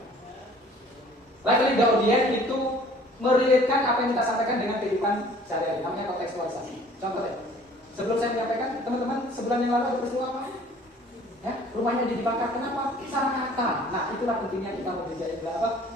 Lagi the audience itu merelitkan apa yang kita sampaikan dengan kehidupan sehari-hari. Namanya kontekstualisasi. Contoh deh. Sebelum saya menyampaikan, teman-teman sebulan yang lalu ada peristiwa apa? Ya, rumahnya dibakar. Kenapa? Salah kata. Nah, itulah pentingnya kita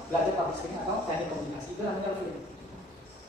belajar public speaking atau teknik komunikasi. Itu namanya revealing.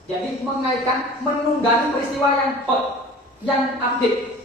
Jadi mengaitkan, menunggangi peristiwa yang hot, yang update,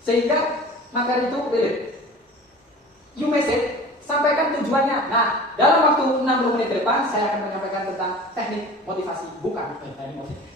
sehingga materi itu relate. You message, sampaikan tujuannya. Nah, dalam waktu 60 menit ke depan, saya akan menyampaikan tentang teknik motivasi, bukan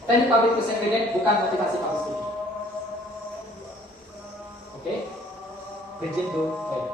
teknik public speaking, bukan motivasi public speaking. Oke, begin to play.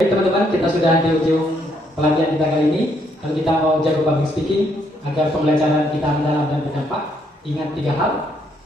Baik teman-teman, kita sudah di ujung pelatihan kita kali ini. Kalau kita mau jago public speaking, agar pembelajaran kita mendalam dan berdampak, ingat 3 hal.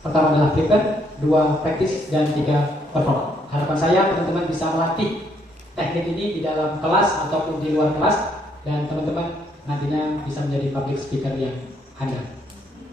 Pertama adalah prepare, 2 praktis, dan 3 perform. Harapan saya teman-teman bisa melatih teknik ini di dalam kelas ataupun di luar kelas, dan teman-teman nantinya bisa menjadi public speaker yang handal.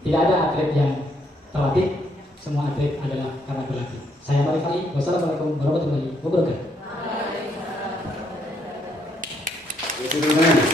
Tidak ada atlet yang terlatih, semua atlet adalah karena berlatih. Saya Mari Fali, wassalamualaikum warahmatullahi wabarakatuh. Terima kasih.